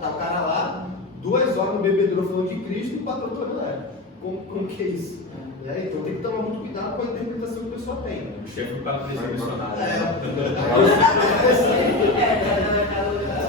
Tá o cara lá, 2 horas no bebedouro falando de Cristo e o patrão todo leve. Como que é isso? Então tem que tomar muito cuidado com a interpretação que a pessoa tem. O chefe do patrão missionário.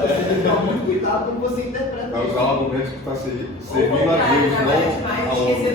Você tem que tomar muito cuidado como você interpreta. Vai usar o argumento que está servindo a Deus, não a homem.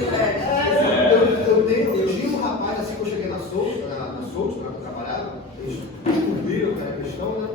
Eu tinha um rapaz assim que eu cheguei na Soutos, para trabalhar, eles descobriram que era cristão, né?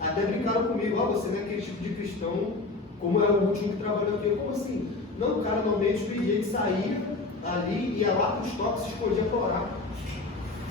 Até brincaram comigo, você não é aquele tipo de cristão como era o último que trabalhou aqui. Como assim? Não, o cara normalmente pedia de sair ali, ia lá para os toques e se escondia para orar.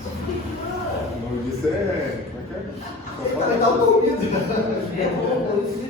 O nome disso é. Como é que é? Cara, tá dormindo.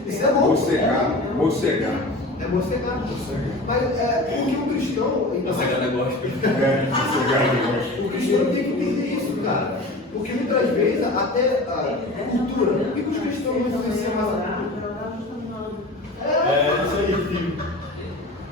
Isso é bom. Mocegar. Mocegar. É mocegar. Mas porque o cristão. Nossa, cara, gosta. Mocegar negócio. O cristão tem que entender isso, cara. Porque muitas vezes até a cultura. Por que os cristãos não influenciam mais a cultura? Isso aí, filho.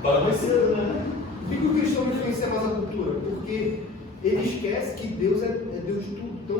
Fala mais cedo, né? Por que o cristão não influencia mais a cultura? Porque ele esquece que Deus é Deus de tudo. Então,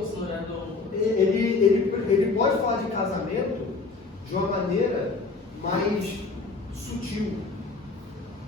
ele pode falar de casamento de uma maneira mais sutil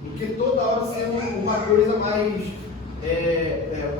do que toda hora ser uma coisa mais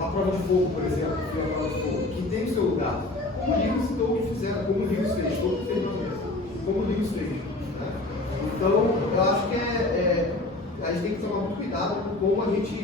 a prova de fogo, por exemplo, que é a prova de fogo, que tem o seu lugar. Como o Lewis e Tolkien fizeram, como o Lewis fez, Tolkien fez não mesmo, como o Lewis fez. Né? Então, eu acho que a gente tem que tomar muito cuidado com como a gente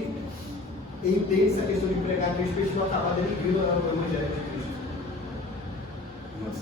entende essa questão de pregar Cristo para a gente não acabar denegrindo o Evangelho de Cristo.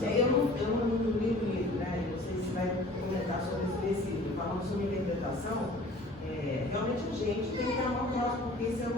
Eu não li o livro, né? Não sei se vai comentar sobre esse versículo. Falando sobre interpretação, realmente a gente tem que amar o próximo, porque isso é um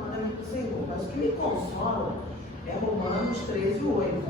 mandamento do Senhor. Mas o que me consola é Romanos 13:8.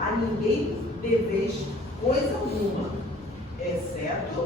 A ninguém deveis coisa alguma, exceto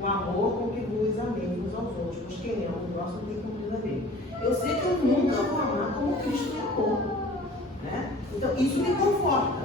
o amor com que vos ameis uns aos outros, pois quem ama o próximo tem cumprido a lei. Eu sei que eu nunca vou amar como Cristo me amou, né? Então isso me conforta,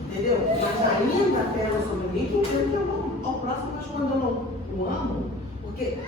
entendeu? Mas ainda pesa sobre mim que eu tenho que amar ao próximo, mas quando eu não o amo, porque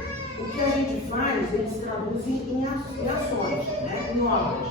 o que a gente faz, ele se traduz em ações, né? Em obras.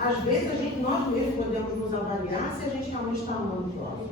Às vezes nós mesmos podemos nos avaliar se a gente realmente está amando o próximo,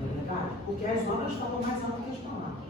não é verdade? Porque as obras falam mais alto que as palavras.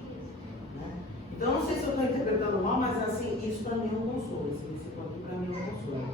Então, não sei se eu estou interpretando mal, mas assim, isso para mim é um consolo. Esse versículo aqui para mim é um consolo.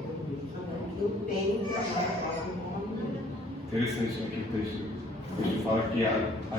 Eu tenho que amar a próxima como a mulher. Interessante isso aqui o texto. O texto fala que a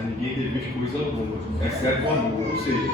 ninguém deve coisa alguma, exceto o amor, ou seja,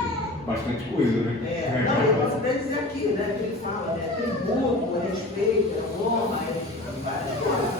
bastante coisa, né? Não, eu posso até dizer aqui, né? Que ele fala, né? Tributo, respeito, honra, várias coisas.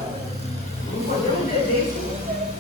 Não podemos dever isso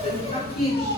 pelos caquitos.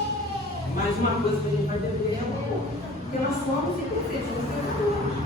Mas uma coisa que a gente vai dever é o amor. Porque nós somos imperfeitos, somos pecadores.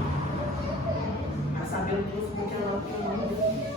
Mas sabendo que eu sou pequeno, que eu não devo.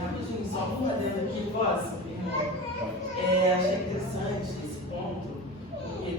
Rapidinho, só um adendo aqui, posso, irmão? Achei interessante esse ponto, porque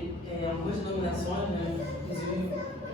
algumas denominações, né, inclusive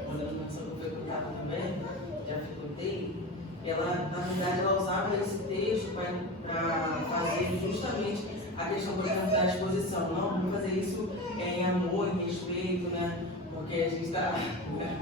uma denominação que foi contada também, já frequentei, ela, na verdade, ela usava esse texto para fazer justamente a questão, por exemplo, da exposição. Não, vamos fazer isso em amor, em respeito, né? Porque a gente está. Né?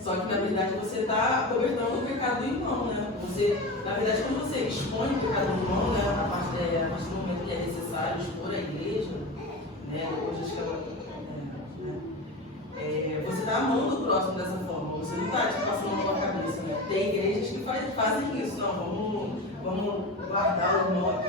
Só que, na verdade, você está cobertando o pecado do irmão, né? Na verdade, quando você expõe o pecado do irmão, né? A partir do momento que é necessário expor a igreja, né? Hoje acho que você está amando o próximo dessa forma. Você não está te passando pela cabeça, né? Tem igrejas que fazem isso. Não, vamos guardar o irmão aqui.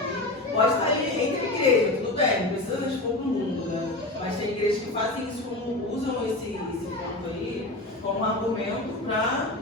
Pode estar entre igrejas, tudo bem, não precisa expor para o mundo, né? Mas tem igrejas que fazem isso, usam esse ponto aí como argumento para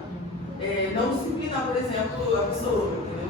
não disciplinar, por exemplo, a pessoa, entendeu?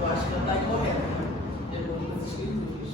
Eu acho que não está incorreto, né? De acordo com as escrituras.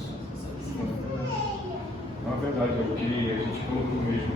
Na verdade, é o que a gente colocou mesmo.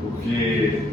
Porque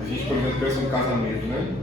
a gente, por exemplo, pensa no casamento, né?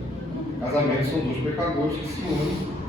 Casamento são dois pecadores que se unem.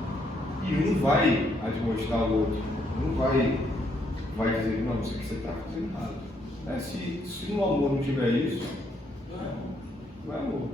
E um vai admoestar o outro, um vai dizer, não, isso aqui você está fazendo errado. Se no amor não tiver isso, não é amor.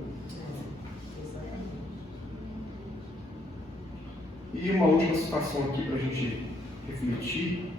E uma última citação aqui para a gente refletir,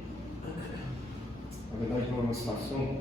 na verdade não é uma citação,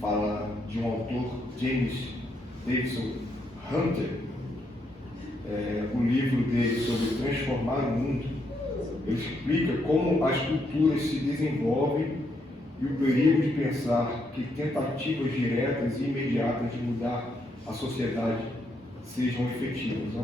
fala de um autor, James Davidson Hunter. O livro dele sobre transformar o mundo, ele explica como as culturas se desenvolvem e o perigo de pensar que tentativas diretas e imediatas de mudar a sociedade sejam efetivas.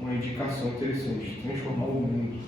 Uma indicação interessante, transformar o mundo.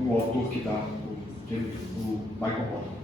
O autor que dá, o Michael Horton.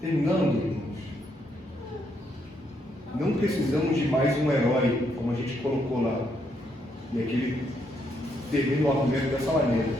Terminando, irmãos, não precisamos de mais um herói, como a gente colocou lá. E aqui ele termina o argumento dessa maneira.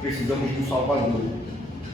Precisamos de um Salvador.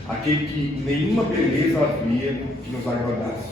Aquele que nenhuma beleza havia que nos agradasse.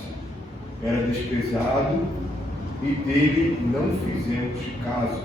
Era desprezado e dele não fizemos caso.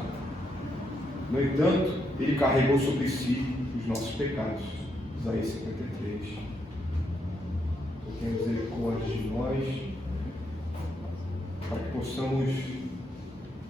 No entanto, ele carregou sobre si os nossos pecados. Isaías 53. Tenha misericórdia de nós, para que possamos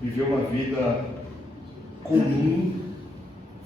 viver uma vida comum,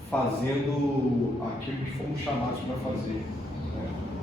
fazendo aquilo que fomos chamados para fazer.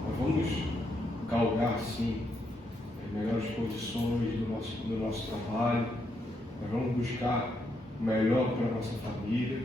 Nós vamos galgar, sim, as melhores condições do nosso trabalho, nós vamos buscar o melhor para a nossa família,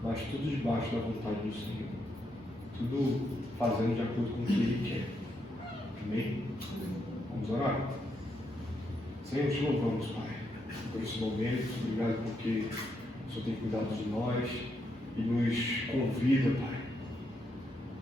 mas tudo debaixo da vontade do Senhor, tudo fazendo de acordo com o que Ele quer. Amém? Vamos orar? Senhor, te louvamos, Pai, por esse momento. Obrigado porque o Senhor tem cuidado de nós e nos convida, Pai,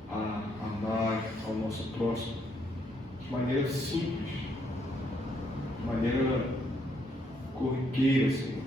a amar ao nosso próximo de maneira simples, de maneira corriqueira, Senhor.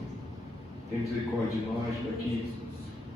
Tem misericórdia de nós para que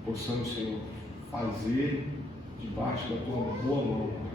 possamos, Senhor, fazer debaixo da Tua boa mão, Pai,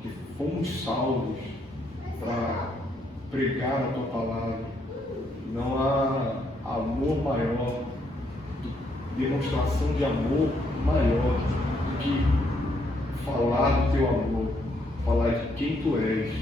que fomos salvos para pregar a Tua palavra. Não há amor maior, demonstração de amor maior do que falar do Teu amor, falar de quem Tu és,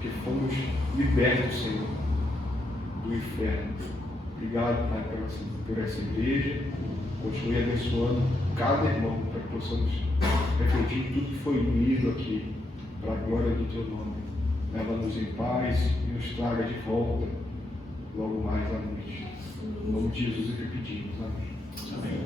que fomos libertos, Senhor, do inferno. Obrigado, Pai, por essa igreja. Continue abençoando cada irmão, para que possamos refletir tudo que foi lido aqui, para a glória do Teu nome. Leva-nos em paz e nos traga de volta logo mais à noite. Em nome de Jesus é que pedimos. Amém. Amém.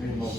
Meu irmão,